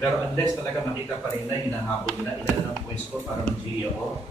Pero unless talaga makita pa rin na hinahabol nila, ilan ang points ko para mag-GE ako,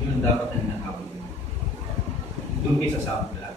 yun dapat na hinahabol nila. Doon kayo sasama nila.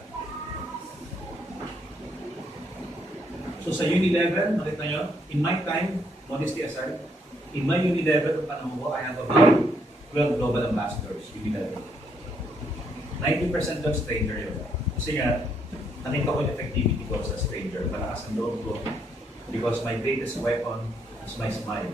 So sa uni level, makita nyo, in my time, modesty aside, in my uni level, ang panahon ko, I have about 12 global ambassadors, uni level. 90% doon stranger yun. Kasi nga, nakita ko yung effectivity ko sa stranger, malakas ang loob ko. Because my greatest weapon is my smile.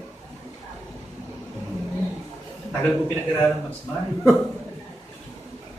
Tagal ko pinag-aralan mag-smile.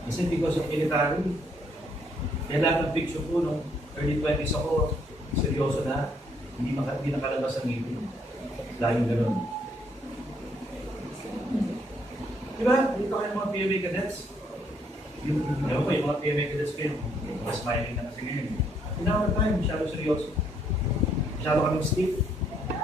Kasi because of military. Kaya lahat ng picture ko nung early 20s ako, seryoso na. Hindi nakalabas ang ngipin. Laging ganun. Diba? Dito kayo mga PMA cadets. Yung mga PMA cadets kayo, mga smiling na kasi ngayon. In our time, masyado seryoso. Masyado kaming stiff.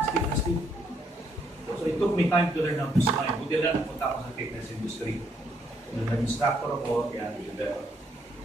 Stiff na stiff. So it took me time to learn how to smile. Buti lang napunta ako sa fitness industry. Nung nag-instructor ako, kaya develop.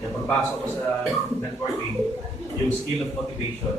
Kaya pagpasok ko sa networking, yung skill of motivation,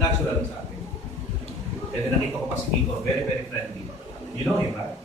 natural sa akin. Kaya nakita ko pa si Kiko, very, very friendly. You know him, right?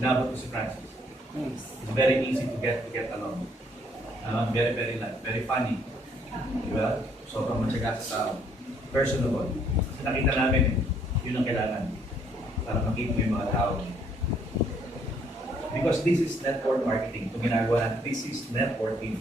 Inabot ko si Francis. It's very easy to get along. Very, very funny. Diba? Sobrang matyaga sa tao. Personable. Kasi nakita namin yun ang kailangan para makita mo yung mga tao. Because this is network marketing. Ito ginagawa natin, this is networking.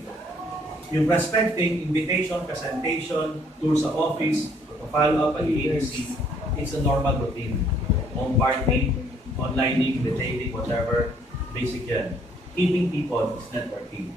Yung prospecting, invitation, presentation, tour sa office, follow-up, pag-i-agency, it's a normal routine. Home party, onlining, detailing, whatever, basic yan. Keeping people is networking.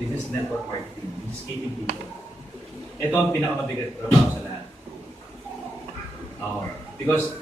This is network marketing. This is keeping people. Ito ang pinakamabigat trabaho sa lahat. Because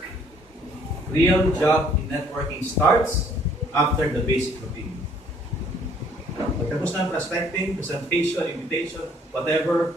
real job in networking starts after the basic routine. Pagkatapos ng prospecting, presentation, invitation, whatever,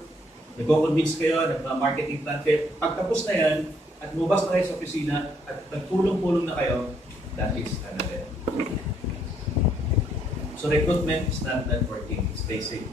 nagko-convince kayo, nag-marketing plan kayo, pagkatapos na yan, at lumabas na kayo sa opisina, at nagtulong-pulong na kayo, that is another. So recruitment is not networking, it's basic.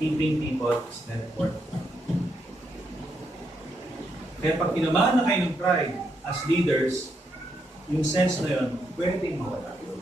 Keeping people is network. Kaya pag tinamaan na kayo ng pride as leaders, yung sense na yun, pwedeng mawala yun.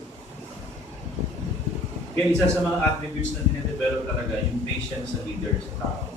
Kaya isa sa mga attributes na dinedevelop talaga, yung patience sa leaders sa tao.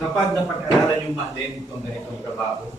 Kapag napag-aralan yung mahalin itong ganitong trabaho,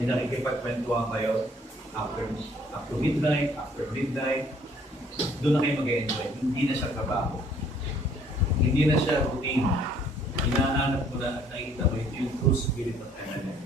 yung nakikipagkwentuhan kayo after midnight, doon na kayo mag-enjoy. Hindi na siya trabaho. Hindi na siya routine. Hinahanap mo na at nakikita mo yung true spirit of MLM.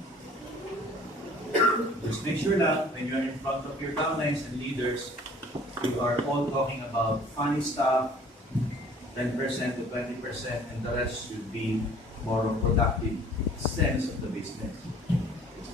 Just make sure that when you're in front of your downlines and leaders, you are all talking about funny stuff, 10% to 20%, and the rest should be more of productive sense of the business.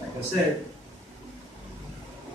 Like I said,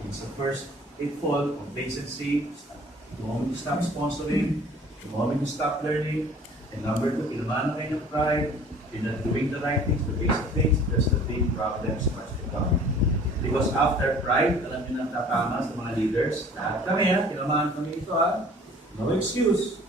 it's the first pitfall, complacency. The moment you stop sponsoring, the moment you stop learning, and number 2, ilman na kayo ng pride, you're not doing the right things, the basic things, there's the big problems much to come. Because after pride, alam nyo na tatama sa mga leaders, lahat kami tinamaan kami ito no excuse.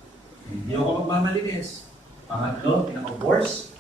Hindi ako magmamalinis. Pangatlo, pinaka-worst,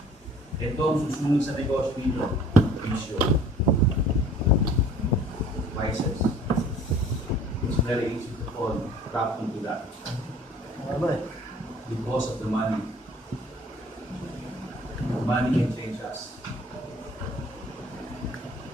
ito ang susunod sa negosyo nito, issue. Vices. It's very easy to fall trapped into that. Because of the money. Money can change us.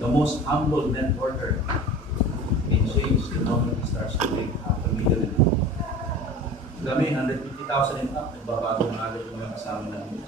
The most humble networker can change the moment he starts to make $500,000. Kami, 150,000 and up, nagbabago ng agad yung mga kasama namin.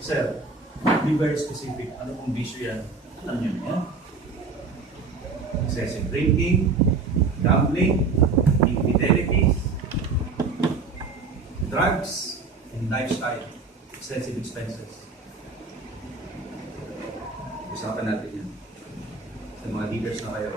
Sir, be very specific. Ano kung bisyo yan? Ano yun yan? Excessive drinking, gambling, infidelities, drugs, and lifestyle. Extensive expenses. Usapan natin yan. Sa mga leaders na kayo.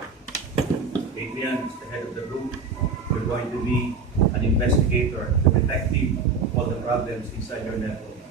Adrian is the head of the group. You're going to be an investigator, a detective of all the problems inside your network.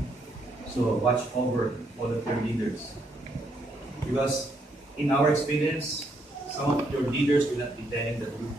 So watch over all of your leaders. Because in our experience, some of your leaders will not be telling the truth.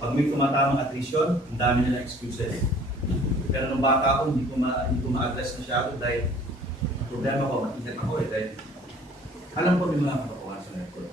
Pag may tumatamang attrition, ang dami nila excuses. Pero nung bata ako, hindi ko ma-address masyado dahil ang problema ko, matinit ako dahil alam ko may mga katotohanan sa network.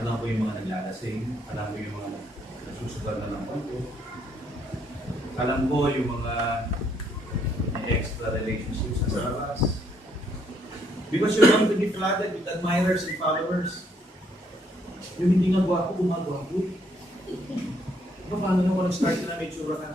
Alam ko yung mga naglalasing, alam ko yung mga nasusugal na ng konto, alam ko yung mga extra relationships sa labas. Because you're going to be flooded with admirers and followers. Yung hindi nga gwapo, gumagwapo. Paano nung nag-start ka na may tsura ka?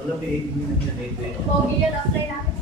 Wala may 18 minutes na 8. Pogi yun, apply natin.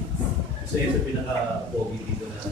Isa yun sa pinaka-pogi dito na.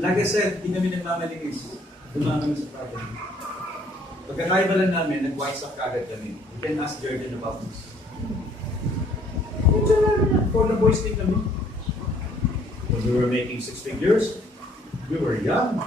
Like I said, hindi kami nagmamalinis. Dumaan kami sa problem. Pagkakaiba lang namin, nag-white sock agad kami. You can ask Jordan about this. For the boys din kami. When we were making 6 figures, we were young.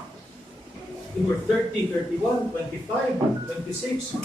We were 30, 31, 25, 26.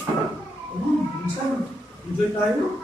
Minsan, enjoy tayo.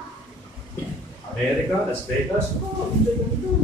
America, Las Vegas, enjoy kami doon.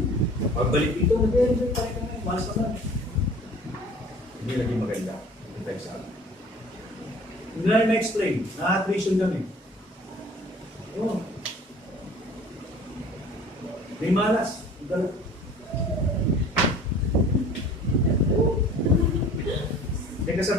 Pagbalik dito, nag-enjoy tayo kami. Once a month. Hindi naging maganda. Hindi tayo sa akin. Hindi na ma-explain. Na-attrition kami. Oh. May malas.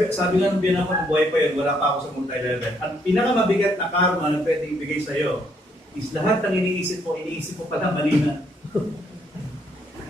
Sabi nga ng biyanan ko, buhay pa yun, wala pa ako sa multi-level. Ang pinakamabigat na karma na pwede ibigay sa'yo is lahat ng iniisip mo pala mali na.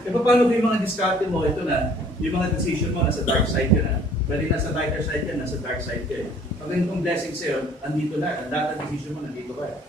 E paano yung mga diskarte mo, ito na, yung mga decision mo, nasa dark side ka na. Pwede nasa lighter side ka, nasa dark side ka. Pag yung blessing sa'yo, andito na, ang lahat ng decision mo, nandito ka.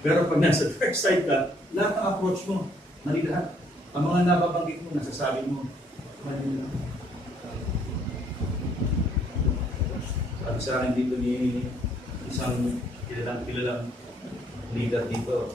Pero pag nasa dark side ka, lahat ng approach mo, mali lahat. Ang mga nababanggit mo, nasasabi mo, mali lahat. Sabi sa akin dito ni isang kilalang leader dito.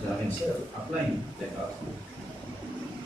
Sa akin, sir, upline.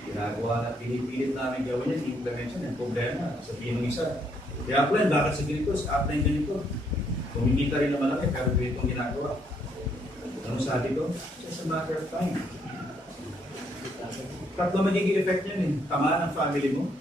Ginagawa na, pinipilit namin gawin yan, implementation yan, problema. Sabihin ng isa, upline, bakit sa ganito? Sa upline ganito. Kumikita rin naman malaki, pero ganito ang ginagawa. Ano sabi ko? Just a matter of time. Tatlo magiging effect yan eh. Tamaan ng family mo,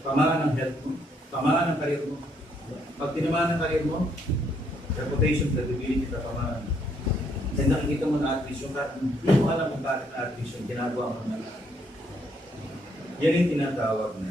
tamaan ng health mo, tamaan ng career mo. Pag tinamaan ng career mo, reputation, credibility, tamaan. Then nakikita mo na at least yung hindi mo alam kung bakit na at least yung ginagawa mo na. Yan yung tinatawag na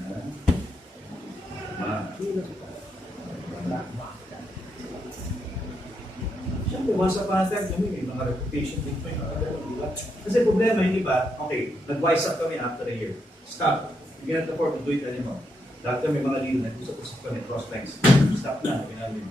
siyempre, once upon a time kami, may mga reputation din pa yung diba? Kasi problema yung iba, okay, nag-wise up kami after a year. Stop. You cannot afford to do it anymore. Lahat kami mga leader, nag-usap-usap kami, cross lines. Stop na, pinalin.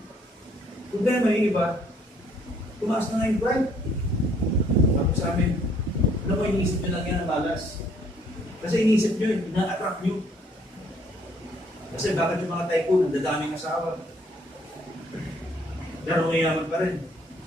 Problema yung iba, tumaas na nga yung pride. Tapos sa amin, ano mo, iniisip nyo lang yan na malas. Kasi iniisip nyo, ina-attract nyo. Kasi bakit yung mga tycoon, ang dadaming asawa. Pero mayaman pa rin.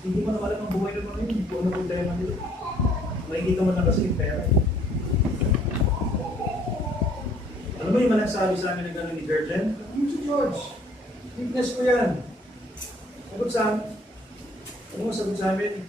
Hindi mo na alam ang buhay naman yun. Hindi ko ano problema nila. Makikita mo na kasi yung pera. Alam mo yung managsabi sa amin na gano'n ni Gergen? Yung si George. Weakness ko yan. Sagot sa amin. Ano mo sagot sa amin?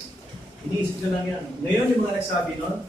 Iniisip nyo lang yan. Ngayon yung mga nagsabi nun,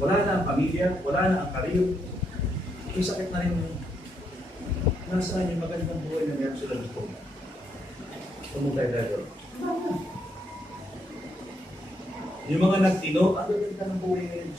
wala na ang pamilya, wala na ang karir. Yung sakit na rin yung nasaan yung magandang buhay na meron sila dito. Tumutay tayo. Yung mga nagtino, ang ganda ng buhay ngayon.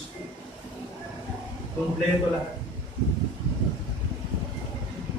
Kompleto lahat.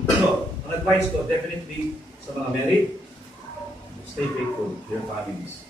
So, ang advice ko, definitely sa mga married, stay faithful to your families.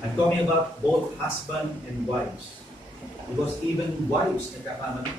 I'm talking about both husband and wives. Because even wives nagkakamali.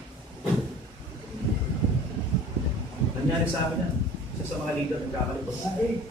Nangyari sa amin yan. Isa sa mga leader nagkakamali.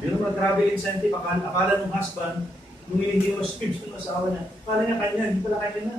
Yung mga travel incentive, akala ng husband, nung hindi mo scripts ng asawa niya, akala niya kanya, hindi pala kanya na.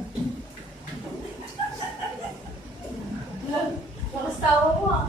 Nakastawa mo ah.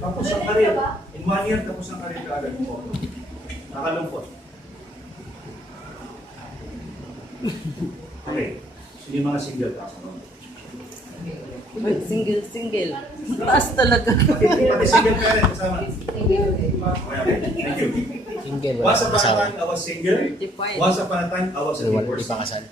Tapos ang karir, in 1 year, tapos ang karir kaagad mo. Nakalungkot. Okay, so yung mga single kasi no? Single. Mataas talaga. Pati single ka rin, kasama. Okay, thank you. Single. Once upon a time, I was single. Once upon a time, I was a Di divorced. pa kasal.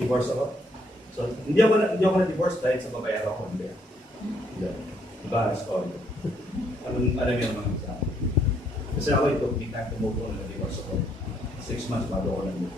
Divorce ako. So, hindi ako na-divorce dahil sa babae ako. Hindi. Iba ang story. Alam yung mga isa. Kasi ako, it took me time to move on na divorce ako. 6 months bago ako nag-move.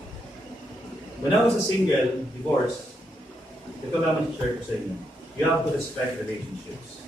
When I was a single, divorced, ito naman share ko sa inyo. You have to respect relationships.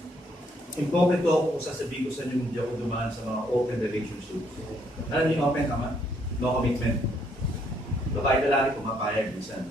Important ako kung sasabihin ko sa inyo hindi ako dumaan sa mga open relationships. Alam niyo yung open kama? No commitment. Babae lalaki pumapayag minsan.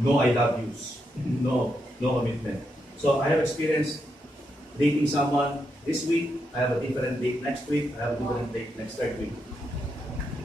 No I love yous. No commitment. So I have experienced dating someone this week, I have a different date next week, I have a different date next third week.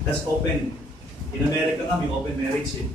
That's open. In America nga, may open marriage eh.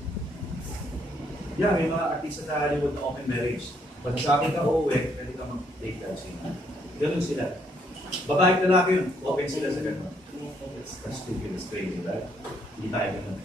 Yeah, may mga artista sa Hollywood na open marriage. Pag sa akin ka uuwi, pwede ka mag-date ka sila. Ganun sila. Babae at lalaki yun, open sila sa ganun. That's stupid, that's crazy, right? Hindi tayo ganun.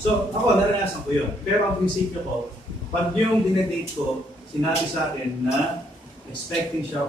So, ako, naranasan ko yun. Pero ang prinsipyo ko, pag yung dinedate ko, sinabi sa akin na expecting siya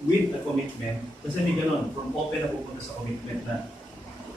with a commitment, kasi may ganun, from open na pupunta sa commitment na.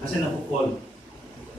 Kasi napupol.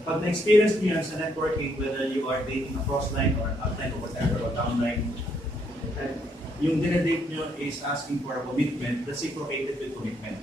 Pag na-experience niyo yan sa networking, whether you are dating a cross-line or an upline or whatever, or downline, yung dinedate niyo is asking for a commitment, reciprocated with commitment.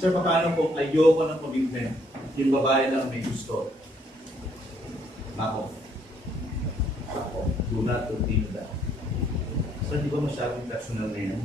Sir, paano kung ayoko ng commitment? Yung babae lang may gusto. Ako. Do not continue that. So, di ba masyadong personal na yan?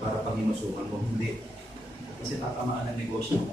Para pag-imasukan mo, hindi. Kasi tatamaan ang negosyo mo.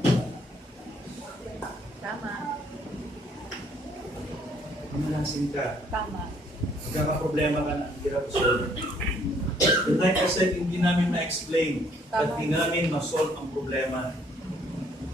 Tama. Mamalasin ka. Tama. Magkakaproblema ka na, hirap solve. And like I said, hindi namin ma-explain at hindi namin ma-solve ang problema.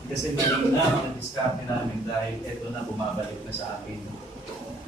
Kasi mali na ang diskarte namin dahil eto na bumabalik na sa akin.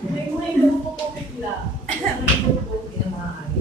May nabuko ko bigla.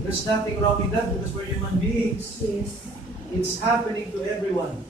There's nothing wrong with that because we're human beings. Yes. It's happening to everyone.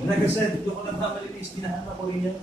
And like I said, doon ko nagmamalinis, ginahanap ko rin yan.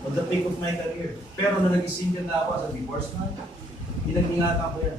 On the peak of my career. Pero nung nag-single na ako as a divorce man, pinag-ingatan ko yan.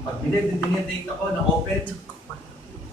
Pag dinedate ako, na-open,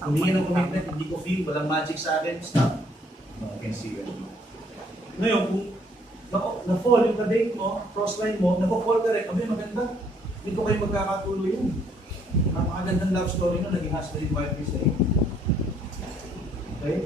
humingi ng commitment, hindi ko feel, walang magic sa akin, stop. No, I can see it. Ngayon, kung na-fall yung ka-date mo, cross-line mo, na-fall ka rin, abay maganda. Hindi ko kayo magkakatuloy yun. Napakagandang love story nun, naging husband and wife sa inyo. Okay?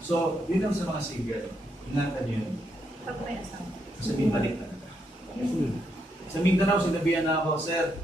So, yun lang sa mga single. Ingatan nyo yun. Pag may asawa. Sabihin balik na. Sa Mindanao, sinabihan na ako, Sir,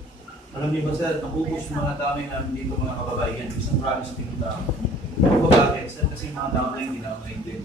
alam niyo ba sir, nakubos yung mga dami namin dito mga kababaihan, isang promise pinunta ako. Ano ba bakit? Sir, kasi yung mga dami na hindi na ako naintin.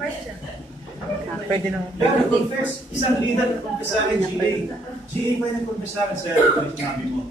Question. Pwede nang... Kaya nag-confess, isang leader nag-confess sa akin, GA. GA pa yung nag-confess sa akin, sir, ito yung sinabi mo.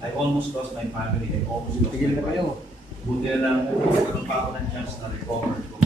I almost lost my family, I almost lost my wife. Buti na lang, nagkaroon pa ako ng chance na recover ko.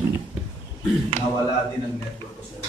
Nawala din ang network ko, sir.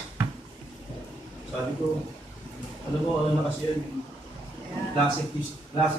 Sabi ko, alam mo, ano na kasi yan, classic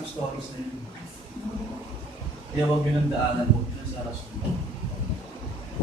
stories na yun. Kaya huwag yun ang daanan mo, yun ang saras mo.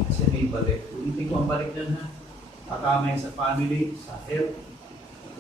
Kasi may balik. Ulitin ko ang balik dyan ha. Akama yan sa family, sa health,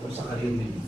o sa career ninyo.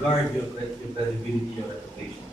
Guard your credibility, your reputation.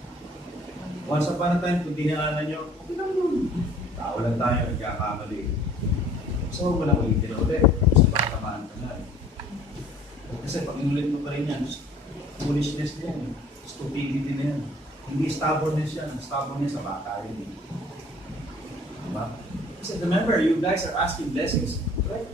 Once upon a time, kung dinaanan nyo, okay lang yun. Tao lang tayo, nagkakamali. So, huwag mo lang ulitin na ulit. Kasi baka tamaan ka na. Kasi pag inulit mo pa rin yan, foolishness na yan. Stupidity na yan. Hindi stubbornness yan. Ang stubbornness sa bata rin. Diba? Kasi remember, you guys are asking blessings. Right?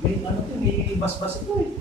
May ano to, may basbas ito eh.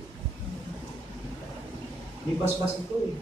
May basbas ito eh.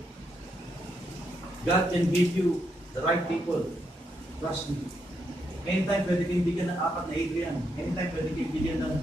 God can give you the right people. Trust me. Anytime pwede kayong bigyan ng 4 na Adrian. Anytime pwede kayong bigyan ng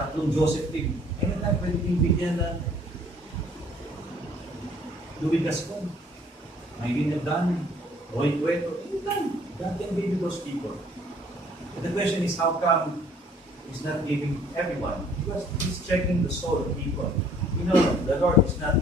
3 Joseph Tim. Anytime pwede kayong bigyan ng Louis Gascon. Maylin Abdani. Roy Cueto. Anytime. God can give you those people. But the question is how come He's not giving everyone? Because He's checking the soul of people. You know, the Lord is not...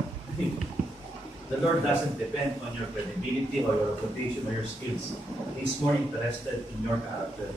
The Lord doesn't depend on your credibility or your reputation or your skills. He's more interested in your character.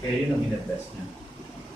Kaya yun ang in-invest niya.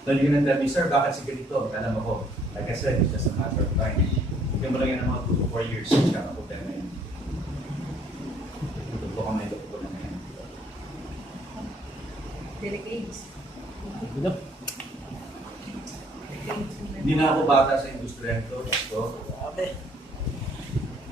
So you're gonna tell me, sir, bakit si ganito? Alam ako, like I said, it's just a matter of time. Bigyan mo lang yan ng mga 2 to 4 years, kakaputin na yan. Tututo ka may tututo na yan. Delegates. Hindi na ako bata sa industriya ito.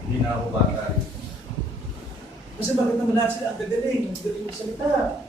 Hindi na ako bata rin. Kasi bakit naman lahat sila ang gagaling magsalita,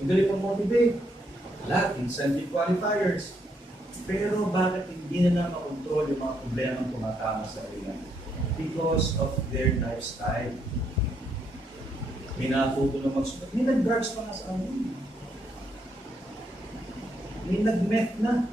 ang galing pang-motivate, lahat, incentive qualifiers. Pero bakit hindi na makontrol yung mga problema ng tumatama sa kanila? Because of their lifestyle. May nakatuto na magsulat. May nag-drugs pa nga sa amin. May nag-meth na.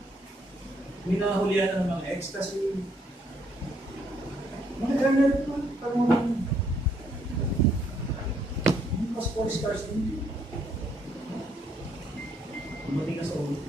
May nahulihan na ng mga ecstasy. Mga earner ito, parang mas 4 stars din. Dumating ka sa ulo.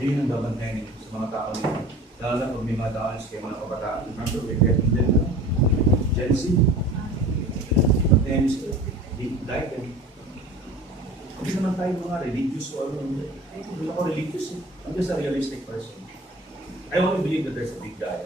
Yun ang babantayan nito sa mga tao nito. Lalo na pag may mga tao nito kaya mga kabataan. Remember, we're getting them na. Gen Z. Bantayan nito sila. Like them. Hindi naman tayo mga religious o ano. Hindi ako religious eh. I'm just a realistic person. I only believe that there's a big guy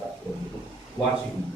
watching.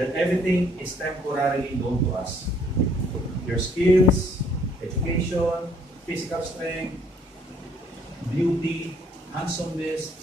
That everything is temporarily known to us. Your skills, education, physical strength, beauty, handsomeness,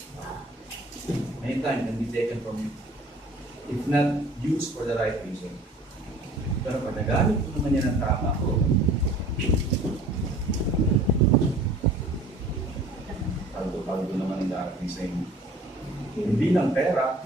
anytime can be taken from you. If not used for the right reason. Pero pag nagamit ko naman yan ang tama ko, paldo naman ang darating sa inyo. Hindi lang pera,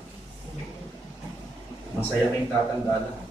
masaya kayong tatanda lahat.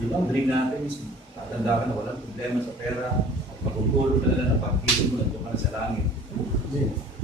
Di ba, ang dream natin is tatanda ka na walang problema sa pera, at magugulog ka na lang ang pagkilog mo, nandun ka na sa langit.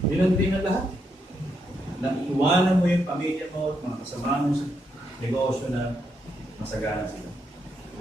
Yun ang dream ng lahat. Naiiwanan mo yung pamilya mo at mga kasama mo sa negosyo na masagana sila.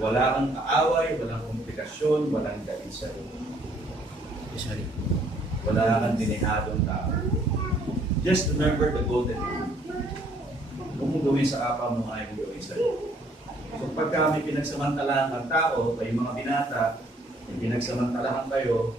Wala kang kaaway, walang komplikasyon, walang galit sa'yo. Sorry. Wala kang dinihadong tao. Just remember the golden rule. Huwag mo gawin sa kapwa mo, ayaw mo gawin sa iyo. So pagka may pinagsamantalahan ng tao, kayo mga binata, may pinagsamantalahan kayo,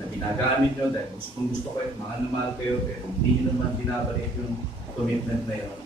na ginagamit nyo dahil gusto kayo, mahal na mahal kayo, pero hindi nyo naman binabalik yung commitment na yun.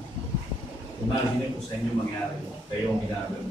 Imagine kung sa inyo mangyari, kayo ang ginagawa.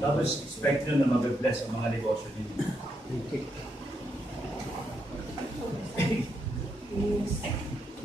Tapos expect nyo na mag-bless ang mga negosyo ninyo.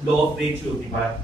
Law of nature, di ba?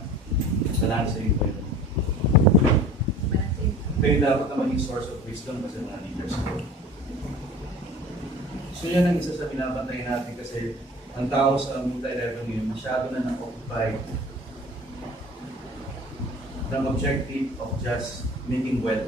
Salamat sa iyo. Kayo dapat na maging source of wisdom kasi mga leaders ko. So yan ang isa sa binabantay natin kasi ang tao sa multi-level ngayon masyado na na-occupied ng objective of just making wealth.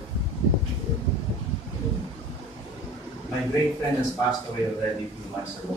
My great friend has passed away already a few months ago.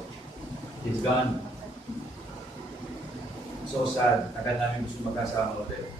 He's gone. So sad. Tagal namin gusto magkasama ulit.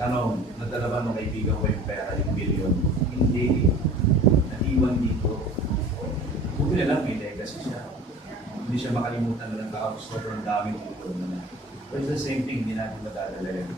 Tanong, nadala ba ng kaibigan ko yung pera, yung billion? Hindi. Naiwan dito. Buti na lang, may legacy siya. Hindi siya makalimutan na lang tapos sobrang daming tulong na. But it's the same thing, hindi natin madadala yun.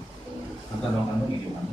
Ang tanong, anong iniwan?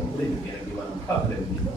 Hopefully, yung pinag-iwan ng problem dito.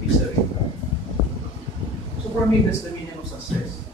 Isa rin ka. So for me, that's the meaning of success.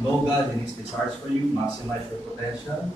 Know God and His desires for you, maximize your potential,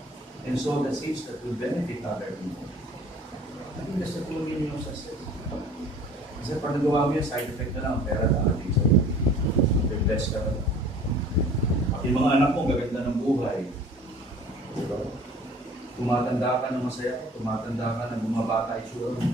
and sow the seeds that will benefit other people. I think that's the true meaning of success. Kasi pag nagawa mo yun, side effect na lang ang pera daating sa'yo. Bless ka na. At yung mga anak mo, gaganda ng buhay. Diba? Tumatanda ka na masaya, tumatanda ka na bumabata itsura mo.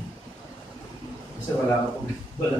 Kasi wala ka po. Wala.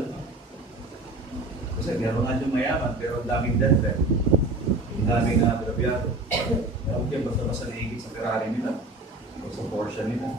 Kasi meron nga yung mayaman, pero ang daming debt. Ang daming nakagrabyado. Meron kayo basta-basta naigit sa Ferrari nila. O sa Porsche nila.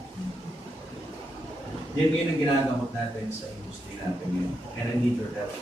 Yan ngayon ang ginagamot natin sa industry natin ngayon. And I need your help.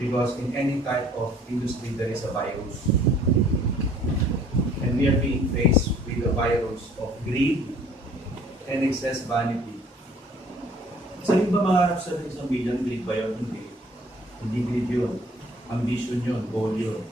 Because in any type of industry, there is a virus. And we are being faced with a virus of greed and excess vanity. Saan ba mangarap sa isang billion? Greed ba yun? Hindi. Hindi greed yun. Ambition yun. Goal yun.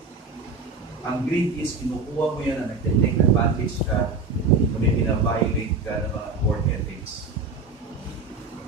Ang greed is kinukuha mo yan na nag-take advantage ka kung may pinaviolate ka ng mga work ethics.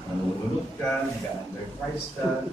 Nanulunod ka, nag-underprice ka,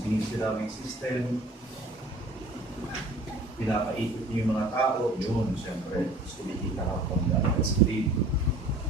sinisira mo yung system, pinapaikot niyo yung mga tao, yun, siyempre, kumikita ka from that. That's greed.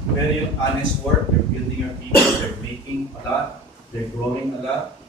Pero yung honest work, they're building your people, they're making a lot, they're growing a lot,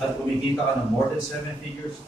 at kumikita ka ng more than 7 figures,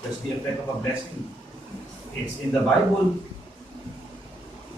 that's the effect of a blessing. It's in the Bible.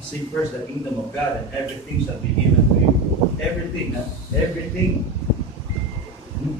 Seek first the kingdom of God and everything shall be given to you. Everything, ha? Everything.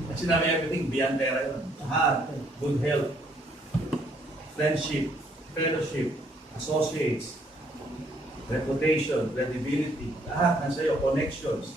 At sinabi everything, beyond pera yun. Lahat. Good health, friendship, fellowship, associates, reputation, credibility, lahat nasa iyo, connections.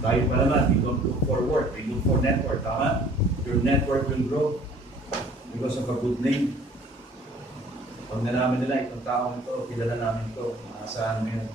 Tayo pa naman, we don't look for work, we look for network, tama? Your network will grow because of a good name. Pag nalaman nila, itong taong ito, kilala namin ito, maasahan mo yun.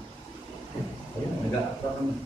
Ayun, nag-a-attract naman.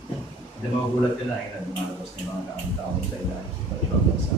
Hindi magugulat nila, ay lumalabas na yung mga taong sa ilan, ibang bansa.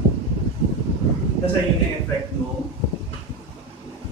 Kasi yun yung effect no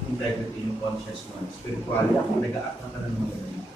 integrity, yung conscious one, spirituality, nag-a-attract na ng mga ganyan.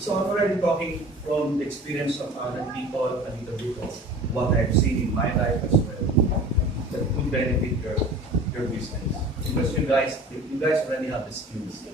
So I'm already talking from the experience of other people, a little bit of what I've seen in my life as well, that could benefit your business. Because you guys already have the skills.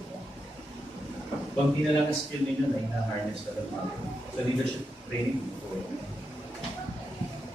Kung di na lang ang skill ninyo na ina-harness na lang natin sa leadership training po.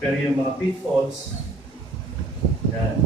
Pero yung mga pitfalls, yan,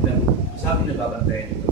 sa amin na babantayan ito.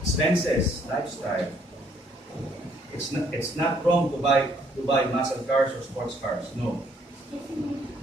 Expenses, lifestyle. It's not wrong to buy muscle cars or sports cars. No.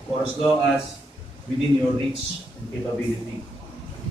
For as long as within your reach and capability.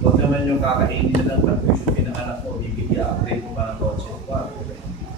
Huwag naman yung kakainin na lang pag-tuition pinanganak mo, upgrade mo pa ng kotse.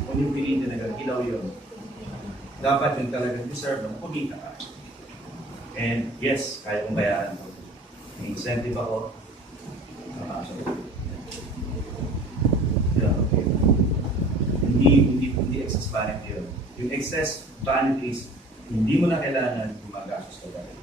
Kung yung piliin na nagagilaw yun, dapat yung talagang deserve ng kumita ka. And yes, kaya kong bayaran ko. May incentive ako. Yeah, okay. Hindi excess vanity yun. Yung excess vanity is hindi mo na kailangan gumagastos ka dahil.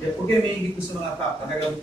Kaya pag kayo may higit ko sa mga top,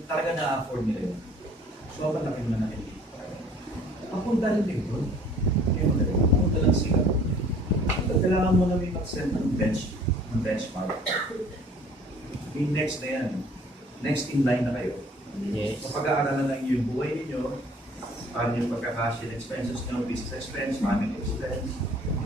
talaga na-afford nila yun. So, kapag laki naman natin dito. Papunta rin din doon. Kaya mo na rin. Papunta lang sila. Kailangan mo na may mag-send ng benchmark. Yung next na yan. Next in line na kayo. Yes. Kapag-aaralan lang yung buhay ninyo, paano yung pagkakasya ng expenses nyo, business expense, family expense,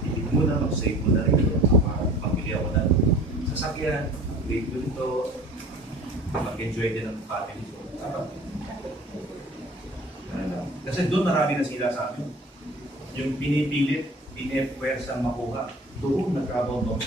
hindi mo na mag-save mo na rin ito. Pambili ako ng sasakyan, mag-wait ko dito, mag-enjoy din ng family ko. Kasi doon marami na sila sa amin. Yung pinipilit, pinipwersang makuha, doon nagkabaw doon.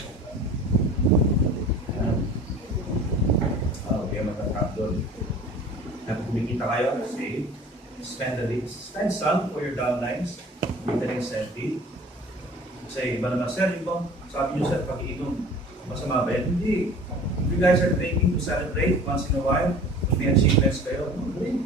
Okay, matatrap doon. At kumikita kayo, save, spend some for your downlines, with an incentive. Say, iba naman, sir, yung bang, sabi nyo sir, pag-iinom, masama ba yan? Hindi. If you guys are drinking to celebrate once in a while, kung may achievements kayo, drink.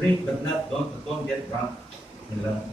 Drink, but don't get drunk. Yun lang.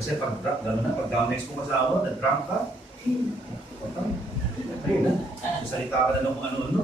Kasi pag drunk, lalo na, pag downlines mo kasama, na-drunk ka, ayun na. Sasalita ka na lang kung ano-ano.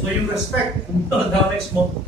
So yung respect, kung downlines mo,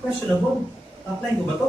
questionable. Apply ko ba to?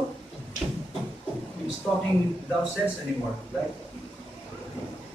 He's talking without sense anymore. Right?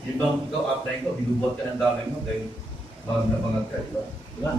Yung bang ikaw apply ko, binubot ka ng downline mo dahil bangag na bangag ka, diba? Diba?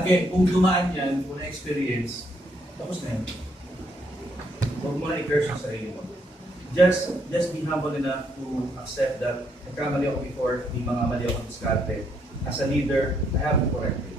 Again, kung dumaan yan, kung na-experience, tapos na yan. Huwag mo na i-curse yung sarili mo. Just be humble enough to accept that nagkamali ako before, may mga mali ako diskarte. As a leader, I have to correct it.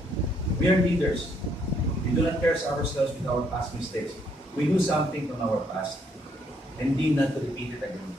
We are leaders. We do not curse ourselves with our past mistakes. We do something from our past and need not to repeat it again.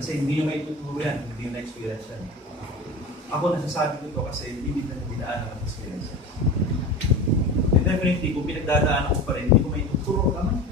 Kasi hindi nyo may tuturo yan, hindi nyo na-experience yan. Ako nasasabi ko ito kasi hindi na dinaan ang experiences. And definitely, kung pinagdadaan ako pa rin, hindi ko may tuturo naman.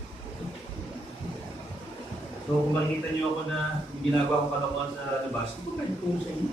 So kung makikita niyo ako na ginagawa ko kalokohan sa labas, hindi ko kayo tuturo sa inyo.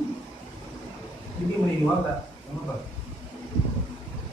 Hindi mo naniniwala. Ano ba?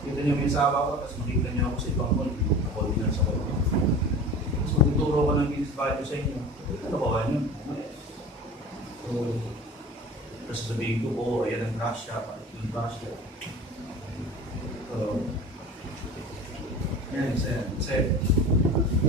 Kita niyo may sawa ko, tapos makikita niyo ako sa ibang mall, ako din lang sa mall. So tuturo ko ng business value sa inyo. Kalokohan yun. So, tapos sabihin ko, oh, ayan ang grasya, yung grasya. So, yan, isa.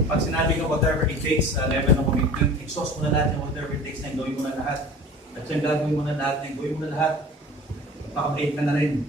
Pag sinabi ko whatever it takes sa level ng commitment, exhaust mo na lahat ng whatever it takes na gawin mo na lahat. At yung gagawin mo na lahat, gawin mo na lahat. Pakabait ka na rin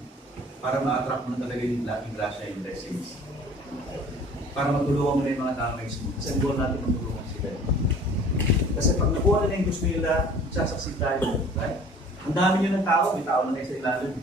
para ma-attract mo na talaga yung laking grasya, yung blessings. Para matulungan mo na yung mga damage mo. Kasi ang goal natin matulungan sila. Kasi pag nakuha na yung gusto nila, sasaksik tayo. Right? Ang dami nyo ng tao, may tao na kayo sa ilalim.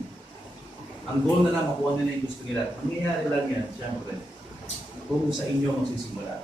Ang goal na lang, makuha nila yung gusto nila. Mangyayari lang yan, siyempre. Kung sa inyo magsisimula.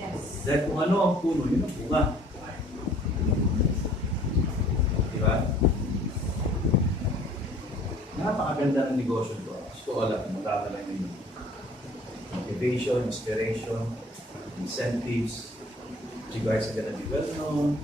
Yes. Dahil kung ano ang puno, yun ang bunga. Diba? Napakaganda ng negosyo ito. Gusto ko alam, matata lang yun. Motivation, inspiration, incentives. You guys are gonna be well known,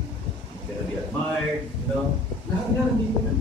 you're gonna be admired, you know. Lahat nga nandito na.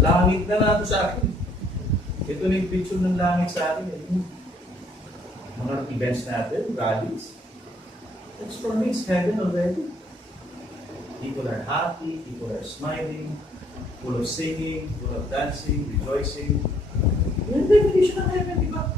Langit na lang ito sa akin. Ito na yung picture ng langit sa akin. Mga events natin, rallies. That's for me, it's heaven already. People are happy, people are smiling, full of singing, full of dancing, rejoicing. Yan ang definition ng heaven, di ba?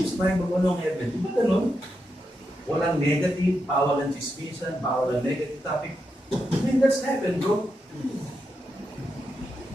Smile mo ng heaven, di ba ganun? Walang negative, bawal ang chismisan, bawal ang negative topic. I mean, that's heaven, bro.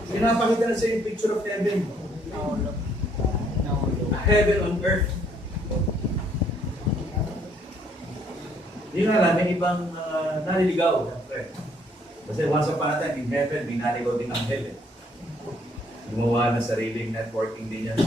Pinapakita na sa yung picture of heaven. Heaven on earth. Hindi nga lang, may ibang naliligaw. Kasi once upon a time, in heaven, may naligaw din ang heaven. Gumawa ng sariling networking din yan.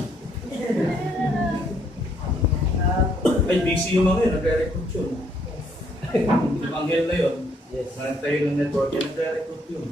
Ay, busy yung mga yun, nagre-recruit yun. Yung anghel na yun, tayo ng network yun, nagre-recruit yun.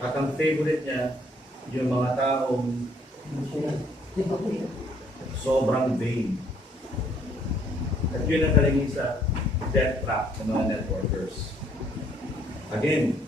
At ang favorite niya, yung mga taong sobrang vain. At yun ang kalingin sa death trap ng mga networkers. Again,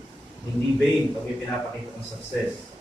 hindi vain pag may pinapakita ng success.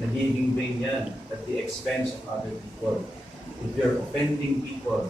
Nagiging vain yan at the expense of other people. If you're offending people,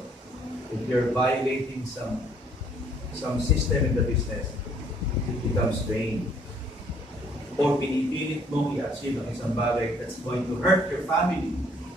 if you're violating some system in the business, it becomes vain. Or pinipilit mong i-achieve ang isang bagay that's going to hurt your family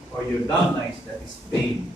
or your downlines, that is vain.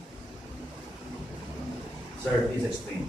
Sir, please explain.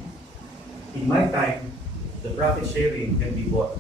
In my time, the profit sharing can be bought.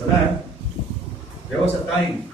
But there was a time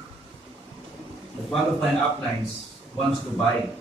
that one of my uplines wants to buy,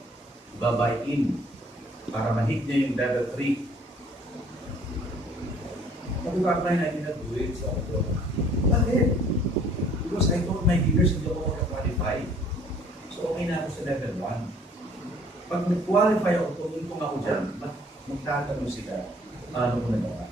babay in, para ma-hit niya yung level 3. Sabi ko, upline, I did not do it. So, bakit? Because I told my leaders hindi ako qualify. So, okay na ako sa level 1. Pag nag-qualify ako, tumulong ako dyan, magtatanong sila, paano ko nagawa?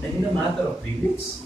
And in a matter of 3 weeks,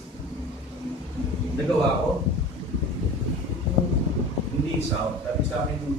nagawa ko, hindi sound. Sabi sa amin yung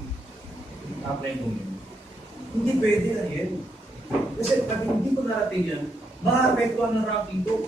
upline ko yun, hindi pwede, Ariel. Kasi pag hindi ko narating yan, ma-apektuhan ng ranking ko.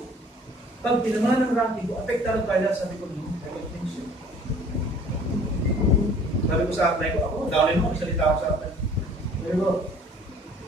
Pag tinamaan ng ranking ko, apektahan tayo. Sabi ko, no, I don't think so. Sabi ko sa upline ko, ako, downline mo, salita ako sa upline.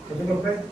Sabi ko, Fred,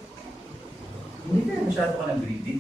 hindi kaya masyado ka ng greedy.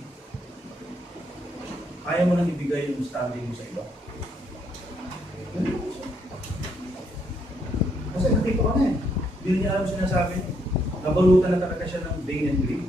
Kaya mo nang ibigay yung standing mo sa iba. Kasi nakita ko na eh. Hindi niya alam sinasabi. Nabalutan na talaga siya ng vain and greed.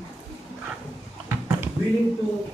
Willing to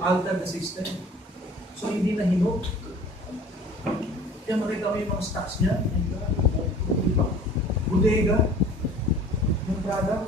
alter the system. So hindi na hinok. Kaya makita mo yung mga stocks niya. Bodega. Yung product.